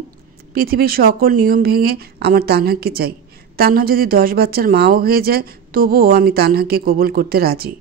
পৃথিবীর সকল নিয়ম ভেঙে আমার তানহাকে চাই। তানহা যদি 10 বাচ্চার মাও হয়ে যায় তবুও আমি তানহাকে কবুল করতে রাজি।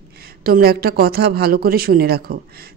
তোমরা একটা কথা ভালো করে শুনে রাখো,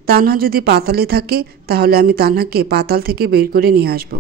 তানহা যদি পাতালে থাকে তাহলে আমি তানহাকে পাতাল থেকে বের করে নিয়ে আসব।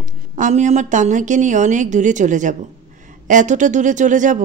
আমি আমার তানহাকে নিয়ে অনেক দূরে চলে যাব, এতটা দূরে চলে যাব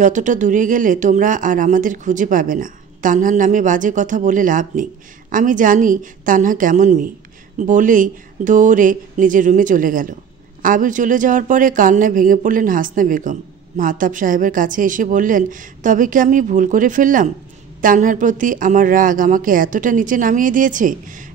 যতটা দূরে গেলে তোমরা আর আমাদের খুঁজে পাবে না। তানহার নামে বাজে কথা বলে লাভ নেই। আমি জানি তানহা কেমন মেয়ে। বলেই দৌড়ে নিজের রুমে চলে গেল। আবির চলে যাওয়ার পরে কান্নায় ভেঙে পড়লেন হাসনা বেগম। মাহতাব সাহেবের কাছে এসে বললেন, তবে কি আমি ভুল করে ফেললাম? তানহার প্রতি আমার রাগ আমাকে এতটা নিচে নামিয়ে দিয়েছে।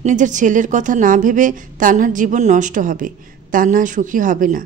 নিজের ছেলের কথা না ভেবে তানহার জীবন নষ্ট হবে, তানহা সুখী হবে না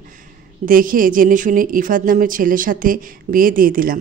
দেখে জেনে শুনে ইফাদ নামের ছেলের সাথে বিয়ে দিয়ে দিলাম।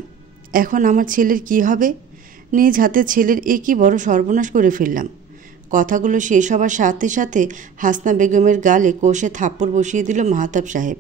এখন আমার ছেলের কি হবে? নিজ হাতে ছেলের একই বড় সর্বনাশ করে ফেললাম। কথাগুলো শেষ হবার সাথে সাথে হাসনা বেগমের গালে কষে থাপ্পড় বসিয়ে দিল মাহতাব সাহেব।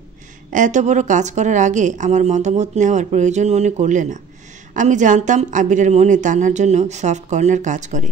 এত বড় কাজ করার আগে আমার মতামত নেওয়ার প্রয়োজন মনে করলে না। আমি জানতাম আবিরের মনে তানহার জন্য সফট কর্নার কাজ করে,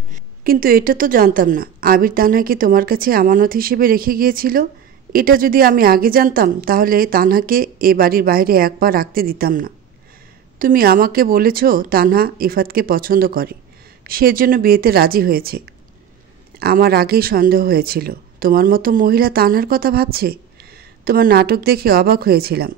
কিন্তু এটা তো জানতাম না আবির তানহাকে তোমার কাছে আমানত হিসেবে রেখে গিয়েছিল। এটা যদি আমি আগে জানতাম তাহলে তানহাকে এ বাড়ির বাইরে এক পা রাখতে দিতাম না। তুমি আমাকে বলেছ তানহা ইফাতকে পছন্দ করে, সেজন্য বিয়েতে রাজি হয়েছে। আমার আগেই সন্দেহ হয়েছিল তোমার মতো মহিলা তানহার কথা ভাবছে। তোমার নাটক দেখে অবাক হয়েছিলাম,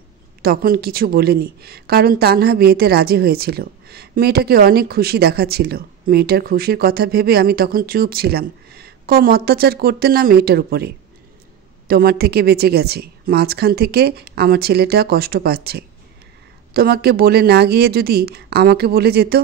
তখন কিছু বলিনি, কারণ তানহা বিয়েতে রাজি হয়েছিল। মেয়েটাকে অনেক খুশি দেখাচ্ছিল। মেয়েটার খুশির কথা ভেবে আমি তখন চুপ ছিলাম। কম অত্যাচার করতে না মেয়েটার উপরে। তোমার থেকে বেঁচে গেছে, মাঝখান থেকে আমার ছেলেটা কষ্ট পাচ্ছে। তোমাকে বলে না গিয়ে যদি আমাকে বলে যেত,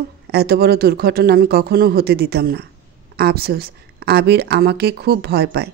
এত বড় দুর্ঘটনা আমি কখনো হতে দিতাম না। আফসোস, আবির আমাকে খুব ভয় পায়।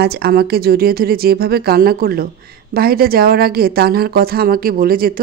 আজ আমাকে জড়িয়ে ধরে যেভাবে কান্না করলো, বাইরে যাওয়ার আগে তানহার কথা আমাকে বলে যেত,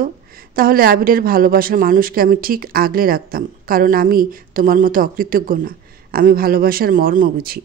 তাহলে আবিরের ভালোবাসার মানুষকে আমি ঠিক আগলে রাখতাম। কারণ আমি তোমার মতো অকৃতজ্ঞ না, আমি ভালোবাসার মর্ম বুঝি।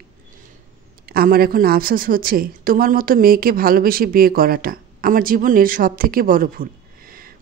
আমার এখন আফসোস হচ্ছে তোমার মতো মেয়েকে ভালোবেসে বিয়ে করাটা আমার জীবনের সব থেকে বড় ভুল।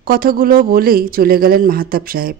কথাগুলো বলেই চলে গেলেন মাহতাব সাহেব।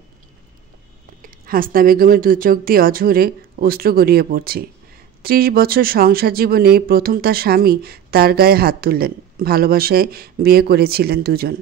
হাসনা বেগমের দু চোখ দিয়ে অঝরে অশ্রু গড়িয়ে পড়ছে। 30 বছর সংসার জীবনে প্রথম তার স্বামী তার গায়ে হাত তুললেন। ভালোবাসায় বিয়ে করেছিলেন দুজন।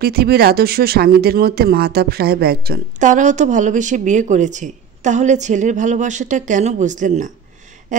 পৃথিবীর আদর্শ স্বামীদের মধ্যে মাহতাব সাহেব একজন। তারাও তো ভালোবেসে বিয়ে করেছে, তাহলে ছেলের ভালোবাসাটা কেন বুঝলেন না?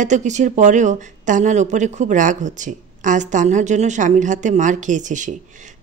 এত কিছুর পরেও তানহার ওপরে খুব রাগ হচ্ছে। আজ তানহার জন্য স্বামীর হাতে মার খেয়েছে সে।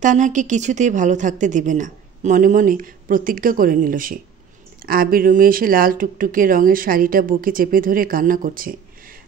তানহাকে কিছুতেই ভালো থাকতে দিবে না, মনে মনে প্রতিজ্ঞা করে নিল সে। আবির রুমে এসে লাল টুকটুকে রঙের শাড়িটা বুকে চেপে ধরে কান্না করছে।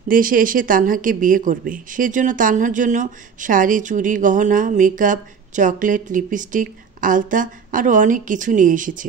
দেশে এসে তানহাকে বিয়ে করবে, সেজন্য তানহার জন্য শাড়ি, চুড়ি, গহনা, মেকআপ, চকলেট, লিপস্টিক, আলতা আরও অনেক কিছু নিয়ে এসেছে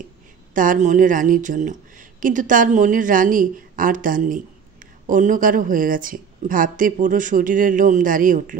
তার মনের রানীর জন্য। কিন্তু তার মনের রানী আর তার নেই, অন্য কারো হয়ে গেছে। ভাবতে পুরো শরীরের লোম দাঁড়িয়ে উঠল।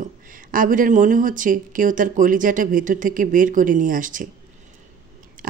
আবিরের মনে হচ্ছে কেউ তার কলিজাটা ভেতর থেকে বের করে নিয়ে আসছে।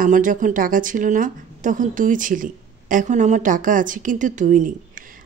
আমার যখন টাকা ছিল না তখন তুই ছিলি, এখন আমার টাকা আছে কিন্তু তুই নেই।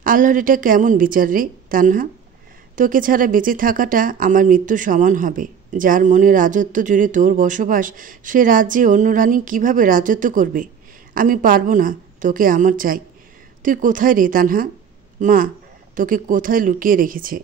আল্লাহর এটা কেমন বিচার রে তানহা? তোকে ছাড়া বেঁচে থাকাটা আমার মৃত্যুর সমান হবে। যার মনে রাজত্ব জুড়ে তোর বসবাস, সে রাজ্যে অন্য রানী কীভাবে রাজত্ব করবে? আমি পারবো না, তোকে আমার চাই। তুই কোথায় রে তানহা? মা তোকে কোথায় লুকিয়ে রেখেছে?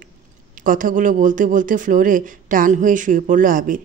কথাগুলো বলতে বলতে ফ্লোরে টান হয়ে শুয়ে পড়ল আবির।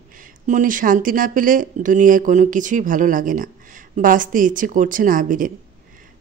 মনে শান্তি না পেলে দুনিয়ায় কোনো কিছুই ভালো লাগে না। বাঁচতে ইচ্ছে করছে না আবিরের।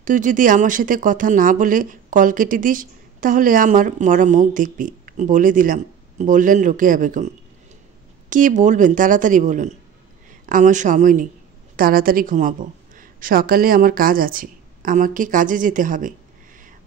তুই যদি আমার সাথে কথা না বলে কল কেটে দিস তাহলে আমার মরা মুখ দেখবি, বলে দিলাম, বললেন রোকেয়া বেগম। কি বলবেন তাড়াতাড়ি বলুন। আমার সময় নেই, তাড়াতাড়ি ঘুমাবো। সকালে আমার কাজ আছে, আমাকে কাজে যেতে হবে।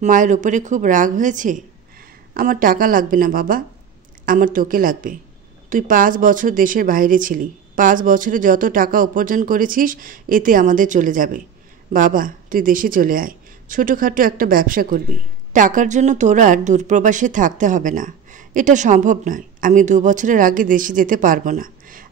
মায়ের ওপরে খুব রাগ হয়েছে? আমার টাকা লাগবে না বাবা, আমার তোকে লাগবে। তুই 5 বছর দেশের বাইরে ছিলি, 5 বছরে যত টাকা উপার্জন করেছিস এতে আমাদের চলে যাবে। বাবা, তুই দেশে চলে আয়, ছোটোখাটো একটা ব্যবসা করবি। টাকার জন্য তোর আর দূরপ্রবাসে থাকতে হবে না। এটা সম্ভব নয়। আমি 2 বছরের আগে দেশে যেতে পারবো না।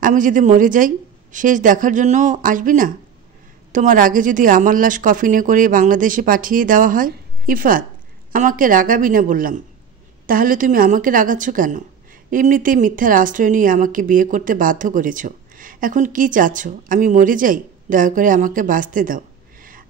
আমি যদি মরে যাই, শেষ দেখার জন্য আসবি না? তোমার আগে যদি আমার লাশ কফিনে করে বাংলাদেশে পাঠিয়ে দেওয়া হয়? ইফাত, আমাকে রাগাবি না বললাম। তাহলে তুমি আমাকে রাগাচ্ছ কেন? এমনিতেই মিথ্যার আশ্রয় নিয়ে আমাকে বিয়ে করতে বাধ্য করেছ। এখন কি চাচ্ছ? আমি মরে যাই? দয়া করে আমাকে বাঁচতে দাও।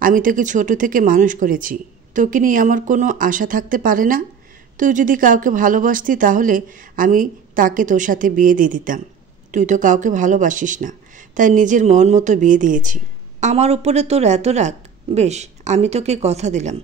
আমি তোকে ছোট থেকে মানুষ করেছি, তোকে নিয়ে আমার কোনো আশা থাকতে পারে না? তুই যদি কাউকে ভালোবাসতি তাহলে আমি তাকে তোর সাথে বিয়ে দিয়ে দিতাম। তুই তো কাউকে ভালোবাসিস না, তাই নিজের মন মতো বিয়ে দিয়েছি। আমার উপরে তোর এত রাগ? বেশ, আমি তোকে কথা দিলাম,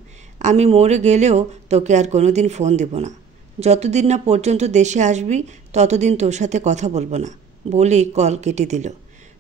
আমি মরে গেলেও তোকে আর কোনোদিন ফোন দেব না। যতদিন না পর্যন্ত দেশে আসবি ততদিন তোর সাথে কথা বলবো না। বলেই কল কেটে দিল।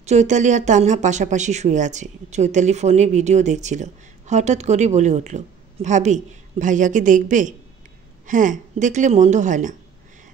চৈতালি আর তানহা পাশাপাশি শুয়ে আছে। চৈতালি ফোনে ভিডিও দেখছিল। হঠাৎ করে বলে উঠল, ভাবি, ভাইয়াকে দেখবে? হ্যাঁ, দেখলে মন্দ হয় না।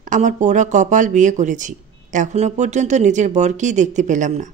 আমার পোড়া কপাল, বিয়ে করেছি, এখনও পর্যন্ত নিজের বরকেই দেখতে পেলাম না।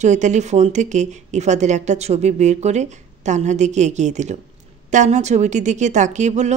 চৈতালি ফোন থেকে ইফাদের একটা ছবি বের করে তানহার দিকে এগিয়ে দিল। তানহা ছবিটির দিকে তাকিয়ে বলল,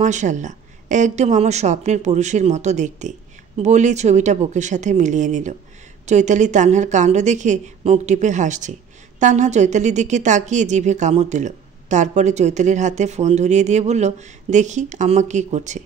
মাশাল্লাহ, একদম আমার স্বপ্নের পুরুষের মতো দেখতে। বলেই ছবিটা বুকের সাথে মিলিয়ে নিল। চৈতালি তানহার কাণ্ড দেখে মুখ টিপে হাসছে। তানহা চৈতালির দিকে তাকিয়ে জিভে কামড় দিল। তারপরে চৈতালির হাতে ফোন ধরিয়ে দিয়ে বলল, দেখি আম্মা কী করছে,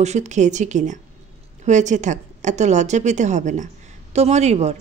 ওষুধ খেয়েছে কিনা। হয়েছে, থাক, এত লজ্জা পেতে হবে না। তোমারই বর,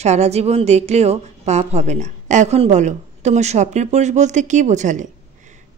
সারা জীবন দেখলেও পাপ হবে না। এখন বলো, তোমার স্বপ্নের পুরুষ বলতে কী বোঝালে?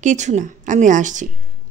কিছু না, আমি আসছি।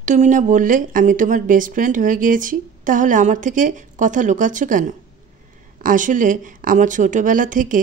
তুমি না বললে আমি তোমার বেস্ট ফ্রেন্ড হয়ে গিয়েছি? তাহলে আমার থেকে কথা লুকাচ্ছ কেন? আসলে আমার ছোটোবেলা থেকে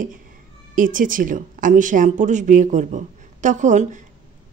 ইচ্ছে ছিল আমি শ্যামপুরুষ বিয়ে করব। তখন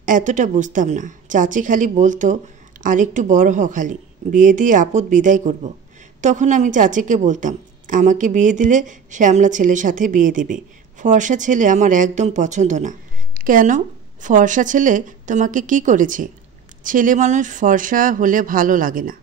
এতটা বুঝতাম না। চাচি খালি বলতো, আর একটু বড় হ, খালি বিয়ে দিয়ে আপদ বিদায় করব। তখন আমি চাচিকে বলতাম, আমাকে বিয়ে দিলে শ্যামলা ছেলের সাথে বিয়ে দিবে, ফর্সা ছেলে আমার একদম পছন্দ না। কেন? ফর্সা ছেলে তোমাকে কি করেছে? ছেলে মানুষ ফর্সা হলে ভালো লাগে না,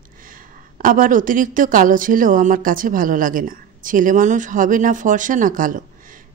আবার অতিরিক্ত কালো ছেলেও আমার কাছে ভালো লাগে না। ছেলে মানুষ হবে না ফর্সা না কালো,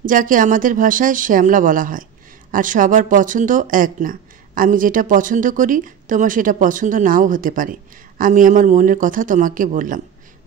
যাকে আমাদের ভাষায় শ্যামলা বলা হয়। আর সবার পছন্দ এক না। আমি যেটা পছন্দ করি তোমার সেটা পছন্দ নাও হতে পারে। আমি আমার মনের কথা তোমাকে বললাম,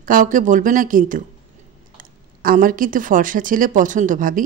কাউকে বলবে না কিন্তু। আমার কিন্তু ফর্সা ছেলে পছন্দ ভাবি।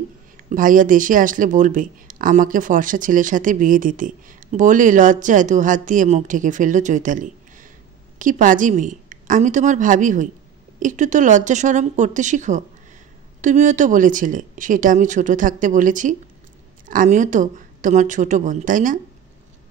ভাইয়া দেশে আসলে বলবে আমাকে ফর্সা ছেলের সাথে বিয়ে দিতে। বলে লজ্জায় 2 হাত দিয়ে মুখ ঢেকে ফেলল চৈতালি। কি পাজি মেয়ে, আমি তোমার ভাবি হই, একটু তো লজ্জা শরম করতে শিখো। তুমিও তো বলেছিলে সেটা আমি ছোট থাকতে বলেছি। আমিও তো তোমার ছোট বোন, তাই না?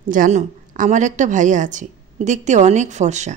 জানো, আমার একটা ভাইয়া আছে, দেখতে অনেক ফর্সা,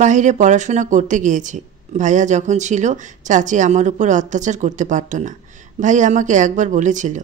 বাইরে পড়াশোনা করতে গিয়েছে। ভাইয়া যখন ছিল চাচি আমার উপর অত্যাচার করতে পারতো না। ভাইয়া আমাকে একবার বলেছিল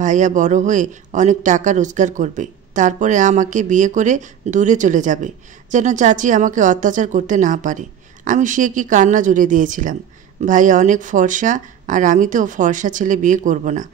ভাইয়া বড় হয়ে অনেক টাকা রোজগার করবে, তারপরে আমাকে বিয়ে করে দূরে চলে যাবে, যেন চাচি আমাকে অত্যাচার করতে না পারে। আমি সে কি কান্না জুড়ে দিয়েছিলাম। ভাইয়া অনেক ফর্সা আর আমি তো ফর্সা ছেলে বিয়ে করব না।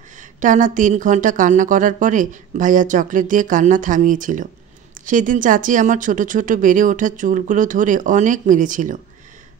টানা 3 ঘন্টা কান্না করার পরে ভাইয়া চকলেট দিয়ে কান্না থামিয়েছিল। সেদিন চাচি আমার ছোট ছোট বেড়ে ওঠা চুলগুলো ধরে অনেক মেরেছিল।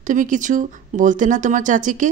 তুমি কিছু বলতে না তোমার চাচিকে?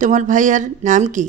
তোমার ভাইয়ার নাম কি?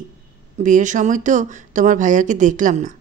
বিয়ের সময় তো তোমার ভাইয়াকে দেখলাম না।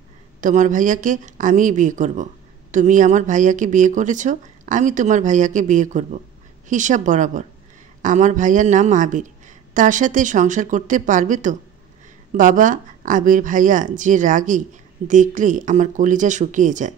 তোমার ভাইয়াকে আমিই বিয়ে করব। তুমি আমার ভাইয়াকে বিয়ে করেছো, আমি তোমার ভাইয়াকে বিয়ে করব, হিসাব বরাবর। আমার ভাইয়ার নাম আবির, তার সাথে সংসার করতে পারবে তো? বাবা, আবির ভাইয়া যে রাগী, দেখলেই আমার কলিজা শুকিয়ে যায়।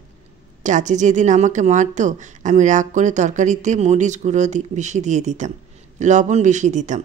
চাচি যেদিন আমাকে মারতো আমি রাগ করে তরকারিতে মরিচ গুঁড়ো বেশি দিয়ে দিতাম, লবণ বেশি দিতাম,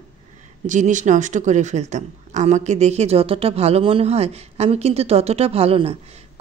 জিনিস নষ্ট করে ফেলতাম। আমাকে দেখে যতটা ভালো মনে হয় আমি কিন্তু ততটা ভালো না,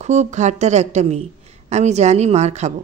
খুব ঘাটতার একটা মেয়ে। আমি জানি মার খাবো,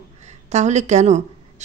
তাহলে কেন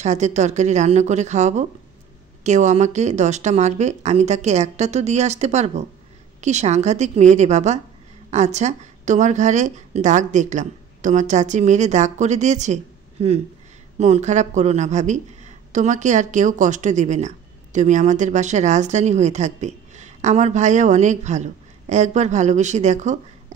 স্বাদের তরকারি রান্না করে খাওয়াবো? কেউ আমাকে 10টা মারবে, আমি তাকে একটা তো দিয়ে আসতে পারবো। কি সাংঘাতিক মেয়ে রে বাবা। আচ্ছা, তোমার ঘাড়ে দাগ দেখলাম, তোমার চাচি মেরে দাগ করে দিয়েছে? মন খারাপ করো না ভাবি, তোমাকে আর কেউ কষ্ট দেবে না। তুমি আমাদের বাসায় রাজরানী হয়ে থাকবে। আমার ভাইয়া অনেক ভালো, একবার ভালোবেসে দেখো,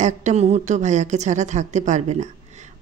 একটা মুহূর্ত ভাইয়াকে ছাড়া থাকতে পারবে না।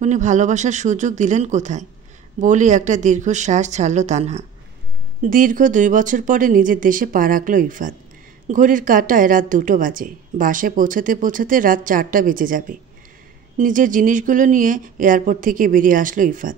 উনি ভালোবাসার সুযোগ দিলেন কোথায়? বলি একটা দীর্ঘশ্বাস ছাড়ল তানহা। দীর্ঘ 2 বছর পরে নিজের দেশে পা রাখল ইফাত। ঘড়ির কাঁটায় রাত 2টো বাজে। বাসায় পৌঁছাতে পৌঁছাতে রাত 4টা বেজে যাবে। নিজের জিনিসগুলো নিয়ে এয়ারপোর্ট থেকে বেরিয়ে আসলো ইফাত।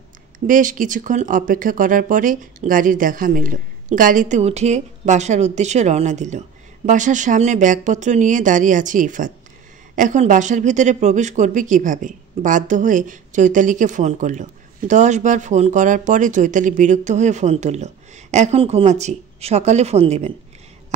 বেশ কিছুক্ষণ অপেক্ষা করার পরে গাড়ির দেখা মিলল। গাড়িতে উঠে বাসার উদ্দেশ্যে রওনা দিল। বাসার সামনে ব্যাগপত্র নিয়ে দাঁড়িয়ে আছে ইফাত। এখন বাসার ভিতরে প্রবেশ করবে কিভাবে? বাধ্য হয়ে চৈতালিকে ফোন করল। 10 বার ফোন করার পরে চৈতালি বিরক্ত হয়ে ফোন তুলল। এখন ঘুমাচ্ছি, সকালে ফোন দিবেন।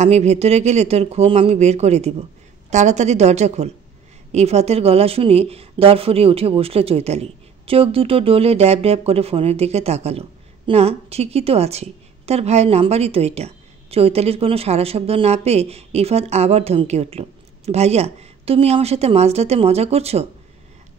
আমি ভেতরে গেলে তোর ঘুম আমি বের করে দিব। তাড়াতাড়ি দরজা খোল। ইফাতের গলা শুনে দরফরিয়ে উঠে বসল চৈতালি। চোখ দুটো ডোলে ড্যাব ড্যাব করে ফোনের দিকে তাকালো। না, ঠিকই তো আছে, তার ভাইয়ের নাম্বারই তো এটা। চৈতালির কোনো সারা শব্দ না পেয়ে ইফাত আবার ধমকে উঠল। ভাইয়া, তুমি আমার সাথে মাঝরাতে মজা করছো?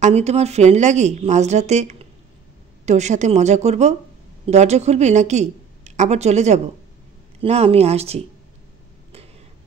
আমি তোমার ফ্রেন্ড লাগি মাঝরাতে তোর সাথে মজা করব? দরজা খুলবি নাকি আবার চলে যাব? না, আমি আসছি।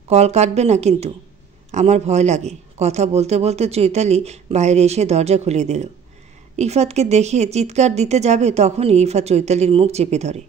কল কাটবে না কিন্তু, আমার ভয় লাগে। কথা বলতে বলতে চৈতালি বাইরে এসে দরজা খুলে দিল। ইফাতকে দেখে চিৎকার দিতে যাবে তখনই ইফাত চৈতালির মুখ চেপে ধরে।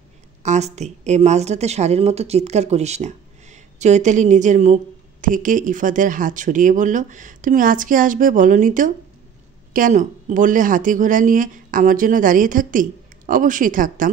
আস্তে, এ মাঝরাতে ষাঁড়ের মতো চিৎকার করিস না। চৈতালি নিজের মুখ থেকে ইফাতের হাত সরিয়ে বলল, তুমি আজকে আসবে বলনি তো? কেন? বললে হাতি ঘোড়া নিয়ে আমার জন্য দাঁড়িয়ে থাকতি? অবশ্যই থাকতাম।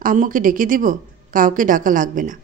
আম্মুকে ডেকে দিব? কাউকে ডাকা লাগবে না।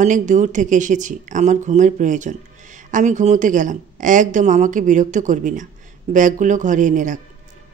অনেক দূর থেকে এসেছি, আমার ঘুমের প্রয়োজন। আমি ঘুমোতে গেলাম। একদম আমাকে বিরক্ত করবি না। ব্যাগগুলো ঘরে এনে রাখ।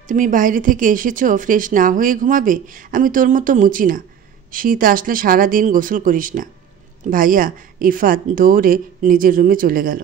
তুমি বাইরে থেকে এসেছো, ফ্রেশ না হয়ে ঘুমাবে? আমি তোর মতো মুচি না। শীত আসলে সারা দিন গোসল করিস না। ভাইয়া। ইফাত দৌড়ে নিজের রুমে চলে গেল।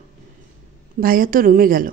ভাইয়া তো রুমে গেল।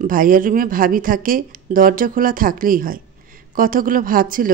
ভাইয়ার রুমে ভাবি থাকে, দরজা খোলা থাকলেই হয়। কথাগুলো ভাবছিল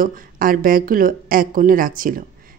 আর ব্যাগগুলো এক কোণে রাখছিল।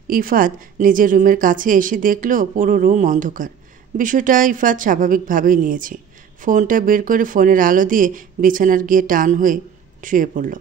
ইফাত নিজের রুমের কাছে এসে দেখল পুরো রুম অন্ধকার। বিষয়টা ইফাত স্বাভাবিকভাবেই নিয়েছে। ফোনটা বের করে ফোনের আলো দিয়ে বিছানার গিয়ে টান হয়ে শুয়ে পড়ল।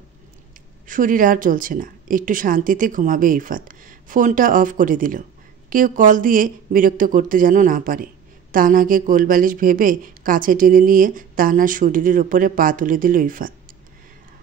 শরীর আর চলছে না, একটু শান্তিতে ঘুমাবে ইফাত। ফোনটা অফ করে দিল। কেউ কল দিয়ে বিরক্ত করতে যেন না পারে। তানাকে কোলবালিশ ভেবে কাছে টেনে নিয়ে তানার শরীরের ওপরে পা তুলে দিল ইফাত।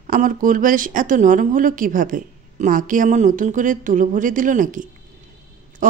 আমার কোলবালিশ এত নরম হলো কিভাবে? মা কি আমার নতুন করে তুলো ভরে দিল নাকি?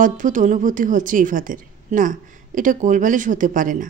অদ্ভুত অনুভূতি হচ্ছে ইফাতের। না, এটা কোলবালিশ হতে পারে না।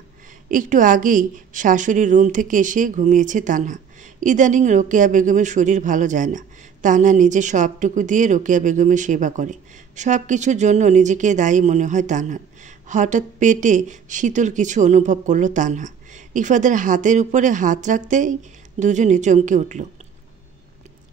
একটু আগেই শাশুড়ির রুম থেকে এসে ঘুমিয়েছে তানহা। ইদানিং রোকেয়া বেগমের শরীর ভালো যায় না। তানহা নিজের সবটুকু দিয়ে রোকেয়া বেগমের সেবা করে। সব কিছুর জন্য নিজেকে দায়ী মনে হয় তানহার। হঠাৎ পেটে শীতল কিছু অনুভব করলো তানহা। ইফাতের হাতের উপরে হাত রাখতেই দুজনে চমকে উঠল।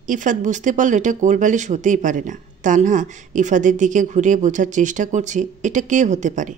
ইফাত বুঝতে পারল এটা কোলবালিশ হতেই পারে না। তানহা ইফাদের দিকে ঘুরে বোঝার চেষ্টা করছে এটা কে হতে পারে।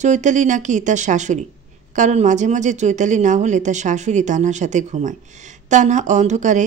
চৈতালি নাকি তার শাশুড়ি? কারণ মাঝে মাঝে চৈতালি না হলে তার শাশুড়ি তানহার সাথে ঘুমায়। তানহা অন্ধকারে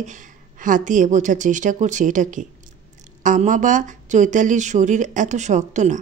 হাতিয়ে বোঝার চেষ্টা করছে এটা কে। আমা বা চৈতালির শরীর এত শক্ত না,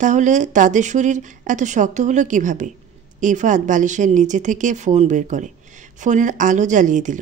তাহলে তাদের শরীর এত শক্ত হলো কিভাবে? ইফাত বালিশের নিচে থেকে ফোন বের করে ফোনের আলো জ্বালিয়ে দিল।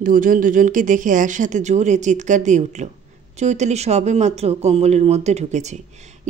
দুজন দুজনকে দেখে একসাথে জোরে চিৎকার দিয়ে উঠল। চৈতালি সবে মাত্র কম্বলের মধ্যে ঢুকেছে।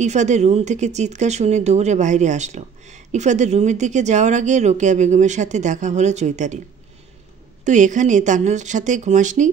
ইফাদের রুম থেকে চিৎকার শুনে দৌড়ে বাইরে আসলো। ইফাদের রুমের দিকে যাওয়ার আগে রোকেয়া বেগমের সাথে দেখা হলো চৈতালির। তুই এখানে তানহার সাথে ঘুমাসনি?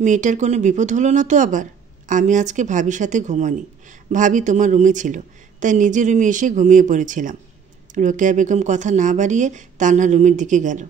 মেয়েটার কোনো বিপদ হলো না তো আবার? আমি আজকে ভাবির সাথে ঘুমানি। ভাবি তোমার রুমে ছিল, তাই নিজের রুমে এসে ঘুমিয়ে পড়েছিলাম। রোকেয়া বেগম কথা না বাড়িয়ে তানহার রুমের দিকে গেল।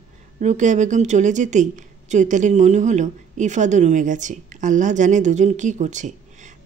রোকেয়া বেগম চলে যেতেই চৈতালির মনে হলো ইফাদও রুমে গেছে। আল্লাহ জানে দুজন কি করছে।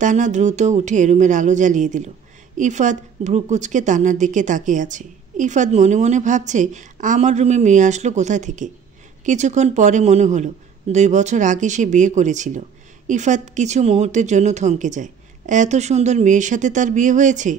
তানহা দ্রুত উঠে রুমের আলো জ্বালিয়ে দিল। ইফাদ ভ্রুকুচকে তানহার দিকে তাকিয়ে আছে। ইফাদ মনে মনে ভাবছে আমার রুমে মেয়ে আসলো কোথা থেকে। কিছুক্ষণ পরে মনে হলো 2 বছর আগে সে বিয়ে করেছিল। ইফাত কিছু মুহূর্তের জন্য থমকে যায়। এত সুন্দর মেয়ের সাথে তার বিয়ে হয়েছে।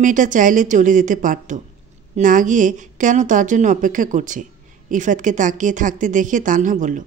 মেয়েটা চাইলে চলে যেতে পারত, না গিয়ে কেন তার জন্য অপেক্ষা করছে? ইফাতকে তাকিয়ে থাকতে দেখে তানহা বলল,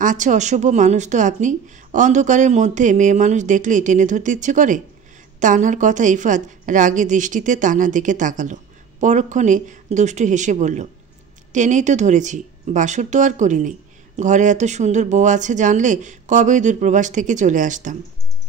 আচ্ছা অসভ্য মানুষ তো আপনি। অন্ধকারের মধ্যে মেয়ে মানুষ দেখলেই টেনে ধরতে ইচ্ছে করে। তানহার কথা ইফাত রাগে দৃষ্টিতে তানহার দিকে তাকালো। পরক্ষণে দুষ্টু হেসে বলল, টেনেই তো ধরেছি, বাসর তো আর করিনি। ঘরে এত সুন্দর বউ আছে জানলে কবেই দূরপ্রবাস থেকে চলে আসতাম।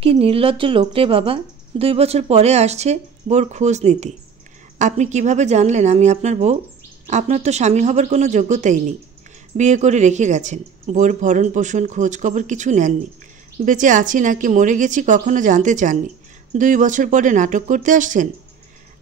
কি নির্লজ্জ লোক রে বাবা, 2 বছর পরে আসছে বউর খোঁজ নিতে। আপনি কিভাবে জানলেন আমি আপনার বউ? আপনার তো স্বামী হবার কোনো যোগ্যতাই নেই। বিয়ে করে রেখে গেছেন। বউর ভরণ পোষণ খোঁজ খবর কিছু নেননি। বেঁচে আছি নাকি মরে গেছি কখনো জানতে চাননি। 2 বছর পরে নাটক করতে আসছেন।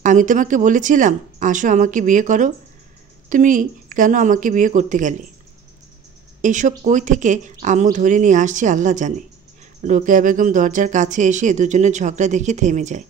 আমি তোমাকে বলেছিলাম আসো আমাকে বিয়ে করো, তুমি কেন আমাকে বিয়ে করতে গেলে? এইসব কই থেকে আম্মু ধরে নিয়ে আসছে আল্লাহ জানে। রোকেয়া বেগম দরজার কাছে এসে দুজনের ঝগড়া দেখে থেমে যায়।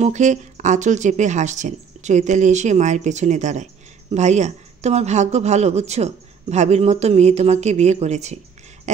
মুখে আঁচল চেপে হাসছেন। চৈতালি এসে মায়ের পেছনে দাঁড়ায়। ভাইয়া, তোমার ভাগ্য ভালো বুঝছো? ভাবির মতো মেয়ে তোমাকে বিয়ে করেছে।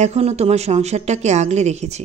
এখনও তোমার সংসারটাকে আগলে রেখেছে।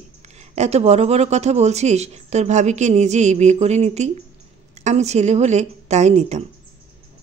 এত বড় বড় কথা বলছিস, তোর ভাবিকে নিজেই বিয়ে করে নিতি। আমি ছেলে হলে তাই নিতাম।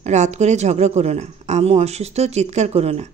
রাত করে ঝগড়া করো না, আম্মু অসুস্থ, চিৎকার করো না।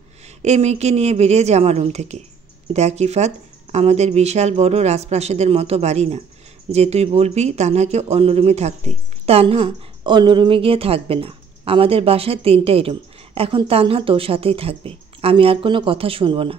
এই মেয়েকে নিয়ে বেরিয়ে যা আমার রুম থেকে। দেখ ইফাত, আমাদের বিশাল বড় রাজপ্রাসাদের মতো বাড়ি না যে তুই বলবি তানহাকে অন্য রুমে থাকতে। তানহা অন্য রুমে গিয়ে থাকবে না। আমাদের বাসায় 3টাই রুম। এখন তানহা তোর সাথেই থাকবে। আমি আর কোনো কথা শুনবো না।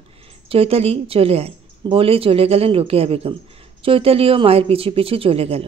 চৈতালি চলে আয় বলেই চলে গেলেন রোকেয়া বেগম। চৈতালিও মায়ের পিছু পিছু চলে গেল।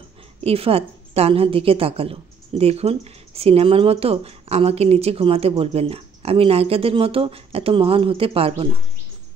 ইফাত তানহার দিকে তাকালো। দেখুন, সিনেমার মতো আমাকে নিচে ঘুমাতে বলবেন না। আমি নায়িকাদের মতো এত মহান হতে পারবো না।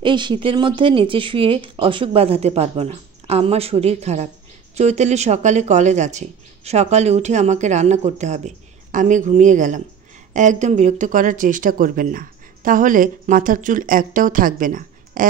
এই শীতের মধ্যে নিচে শুয়ে অসুখ বাঁধাতে পারবো না। আম্মার শরীর খারাপ। চৈতালি সকালে কলেজ আছে। সকালে উঠে আমাকে রান্না করতে হবে। আমি ঘুমিয়ে গেলাম। একদম বিরক্ত করার চেষ্টা করবেন না, তাহলে মাথার চুল একটাও থাকবে না।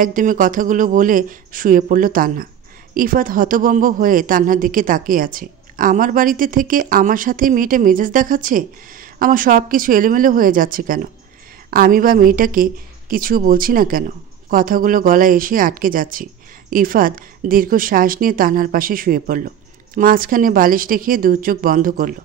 একদমই কথাগুলো বলে শুয়ে পড়ল তানহা। ইফাত হতভম্ব হয়ে তানহার দিকে তাকিয়ে আছে। আমার বাড়িতে থেকে আমার সাথে মেয়েটা মেজাজ দেখাচ্ছে। আমার সব কিছু এলোমেলো হয়ে যাচ্ছে কেন? আমি বা মেয়েটাকে কিছু বলছি না কেন? কথাগুলো গলায় এসে আটকে যাচ্ছে। ইফাত দীর্ঘ শ্বাস নিয়ে তানহার পাশে শুয়ে পড়ল। মাঝখানে বালিশ রেখে 2 চোখ বন্ধ করল।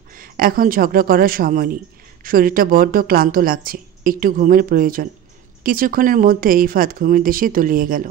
এখন ঝগড়া করার সময় নেই। শরীরটা বড্ড ক্লান্ত লাগছে। একটু ঘুমের প্রয়োজন। কিছুক্ষণের মধ্যে ইফাত ঘুমের দেশে তলিয়ে গেল।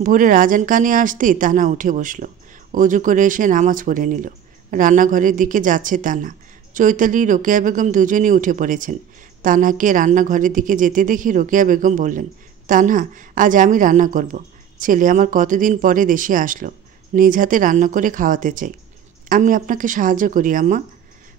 ভোরের আজান কানে আসতেই তানহা উঠে বসল। অজু করে এসে নামাজ পড়ে নিল। রান্নাঘরের দিকে যাচ্ছে তানহা। চৈতালি, রোকেয়া বেগম দুজনেই উঠে পড়েছেন। তানহাকে রান্নাঘরের দিকে যেতে দেখে রোকেয়া বেগম বললেন, তানহা, আজ আমি রান্না করব। ছেলে আমার কতদিন পরে দেশে আসলো। নিজ হাতে রান্না করে খাওয়াতে চাই। আমি আপনাকে সাহায্য করি আম্মা।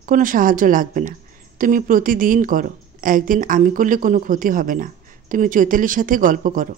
কোনো সাহায্য লাগবে না, তুমি প্রতিদিন করো। একদিন আমি করলে কোনো ক্ষতি হবে না। তুমি চৈতালির সাথে গল্প করো।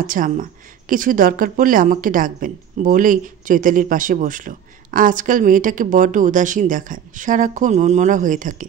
আচ্ছা আম্মা, কিছু দরকার পড়লে আমাকে ডাকবেন বলেই চৈতালির পাশে বসলো। আজকাল মেয়েটাকে বড্ড উদাসীন দেখায়, সারাক্ষণ মনমরা হয়ে থাকে।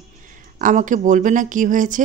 আমাকে বলবে না কি হয়েছে?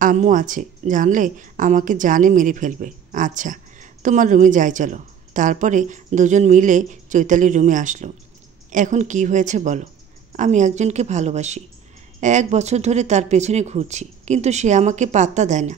আম্মু আছে, জানলে আমাকে জানে মেরে ফেলবে। আচ্ছা, তোমার রুমে যাই চলো। তারপরে দুজন মিলে চৈতালির রুমে আসলো। এখন কি হয়েছে বলো? আমি একজনকে ভালোবাসি। 1 বছর ধরে তার পেছনে ঘুরছি, কিন্তু সে আমাকে পাত্তা দেয় না।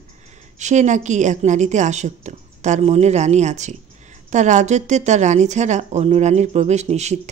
সে নাকি এক নারীতে আসক্ত। তার মনে রানী আছে। তার রাজত্বে তার রানী ছাড়া অন্য রানীর প্রবেশ নিষিদ্ধ।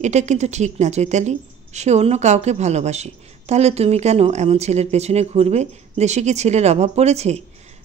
এটা কিন্তু ঠিক না চৈতালি। সে অন্য কাউকে ভালোবাসে। তাহলে তুমি কেন এমন ছেলের পেছনে ঘুরবে? দেশে কি ছেলের অভাব পড়েছে?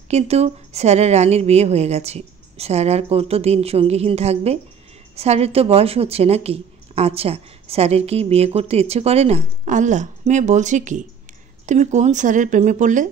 কিন্তু স্যারের রানীর বিয়ে হয়ে গেছে। স্যার আর কতদিন সঙ্গীহীন থাকবে? স্যারের তো বয়স হচ্ছে নাকি? আচ্ছা, স্যারের কি বিয়ে করতে ইচ্ছে করে না? আল্লাহ, মেয়ে বলছে কি? তুমি কোন স্যারের প্রেমে পড়লে?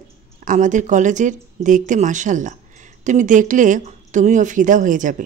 আমাদের কলেজের, দেখতে মাশাআল্লাহ। তুমি দেখলে তুমিও ফিদা হয়ে যাবে।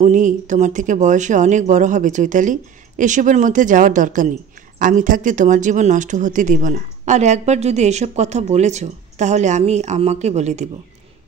উনি তোমার থেকে বয়সে অনেক বড় হবে চৈতালি। এসবের মধ্যে যাওয়ার দরকার নেই। আমি থাকতে তোমার জীবন নষ্ট হতে দিব না। আর একবার যদি এসব কথা বলেছ, তাহলে আমি আম্মাকে বলে দিব।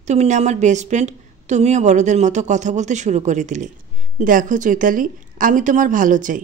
তুমি না আমার বেস্ট ফ্রেন্ড, তুমিও বড়দের মতো কথা বলতে শুরু করে দিলে। দেখো চৈতালি, আমি তোমার ভালো চাই।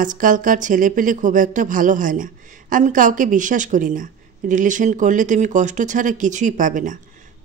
আজকালকার ছেলে পেলে খুব একটা ভালো হয় না। আমি কাউকে বিশ্বাস করি না। রিলেশন করলে তুমি কষ্ট ছাড়া কিছুই পাবে না।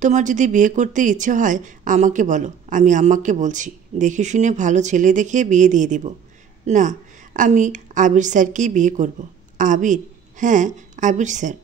তোমার যদি বিয়ে করতে ইচ্ছে হয় আমাকে বলো, আমি আম্মাকে বলছি। দেখে শুনে ভালো ছেলে দেখে বিয়ে দিয়ে দিব। না, আমি আবির স্যারকেই বিয়ে করব। আবির? হ্যাঁ, আবির স্যার।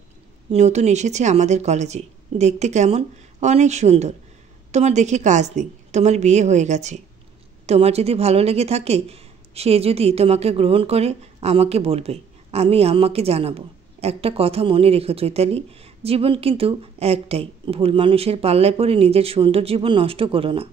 নতুন এসেছে আমাদের কলেজে। দেখতে কেমন? অনেক সুন্দর। তোমার দেখে কাজ নেই, তোমার বিয়ে হয়ে গেছে। তোমার যদি ভালো লেগে থাকে, সে যদি তোমাকে গ্রহণ করে আমাকে বলবে, আমি আম্মাকে জানাবো। একটা কথা মনে রেখো চৈতালি, জীবন কিন্তু একটাই। ভুল মানুষের পাল্লায় পড়ে নিজের সুন্দর জীবন নষ্ট করো না।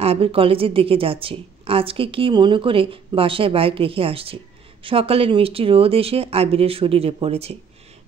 আবির কলেজের দিকে যাচ্ছে। আজকে কি মনে করে বাসায় বাইক রেখে আসছে। সকালের মিষ্টি রোদ এসে আবিরের শরীরে পড়েছে।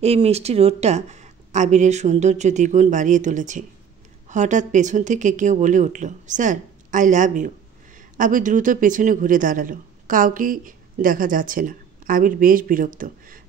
এই মিষ্টি রোদটা আবিরের সৌন্দর্য দ্বিগুণ বাড়িয়ে তুলেছে। হঠাৎ পেছন থেকে কেউ বলে উঠল, স্যার, আই লাভ ইউ। আবির দ্রুত পেছনে ঘুরে দাঁড়ালো। কাউকেই দেখা যাচ্ছে না। আবির বেশ বিরক্ত।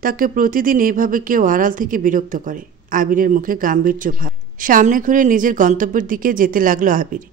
তাকে প্রতিদিন এইভাবে কেউ আড়াল থেকে বিরক্ত করে। আবিরের মুখে গাম্ভীর্য ভাব। সামনে ঘুরে নিজের গন্তব্যের দিকে যেতে লাগলো আবির।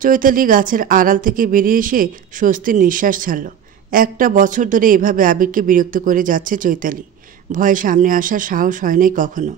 চৈতালি গাছের আড়াল থেকে বেরিয়ে এসে স্বস্তির নিঃশ্বাস ছাড়ল। একটা বছর ধরে এভাবে আবিরকে বিরক্ত করে যাচ্ছে চৈতালি। ভয়ে সামনে আসার সাহস হয় নাই কখনো।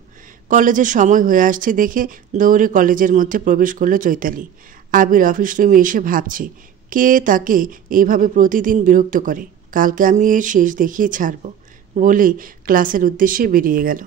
কলেজের সময় হয়ে আসছে দেখে দৌড়ে কলেজের মধ্যে প্রবেশ করলো চৈতালি। আবির অফিস রুমে এসে ভাবছে, কে তাকে এইভাবে প্রতিদিন বিরক্ত করে। কালকে আমি এর শেষ দেখিয়ে ছাড়ব বলেই ক্লাসের উদ্দেশ্যে বেরিয়ে গেল।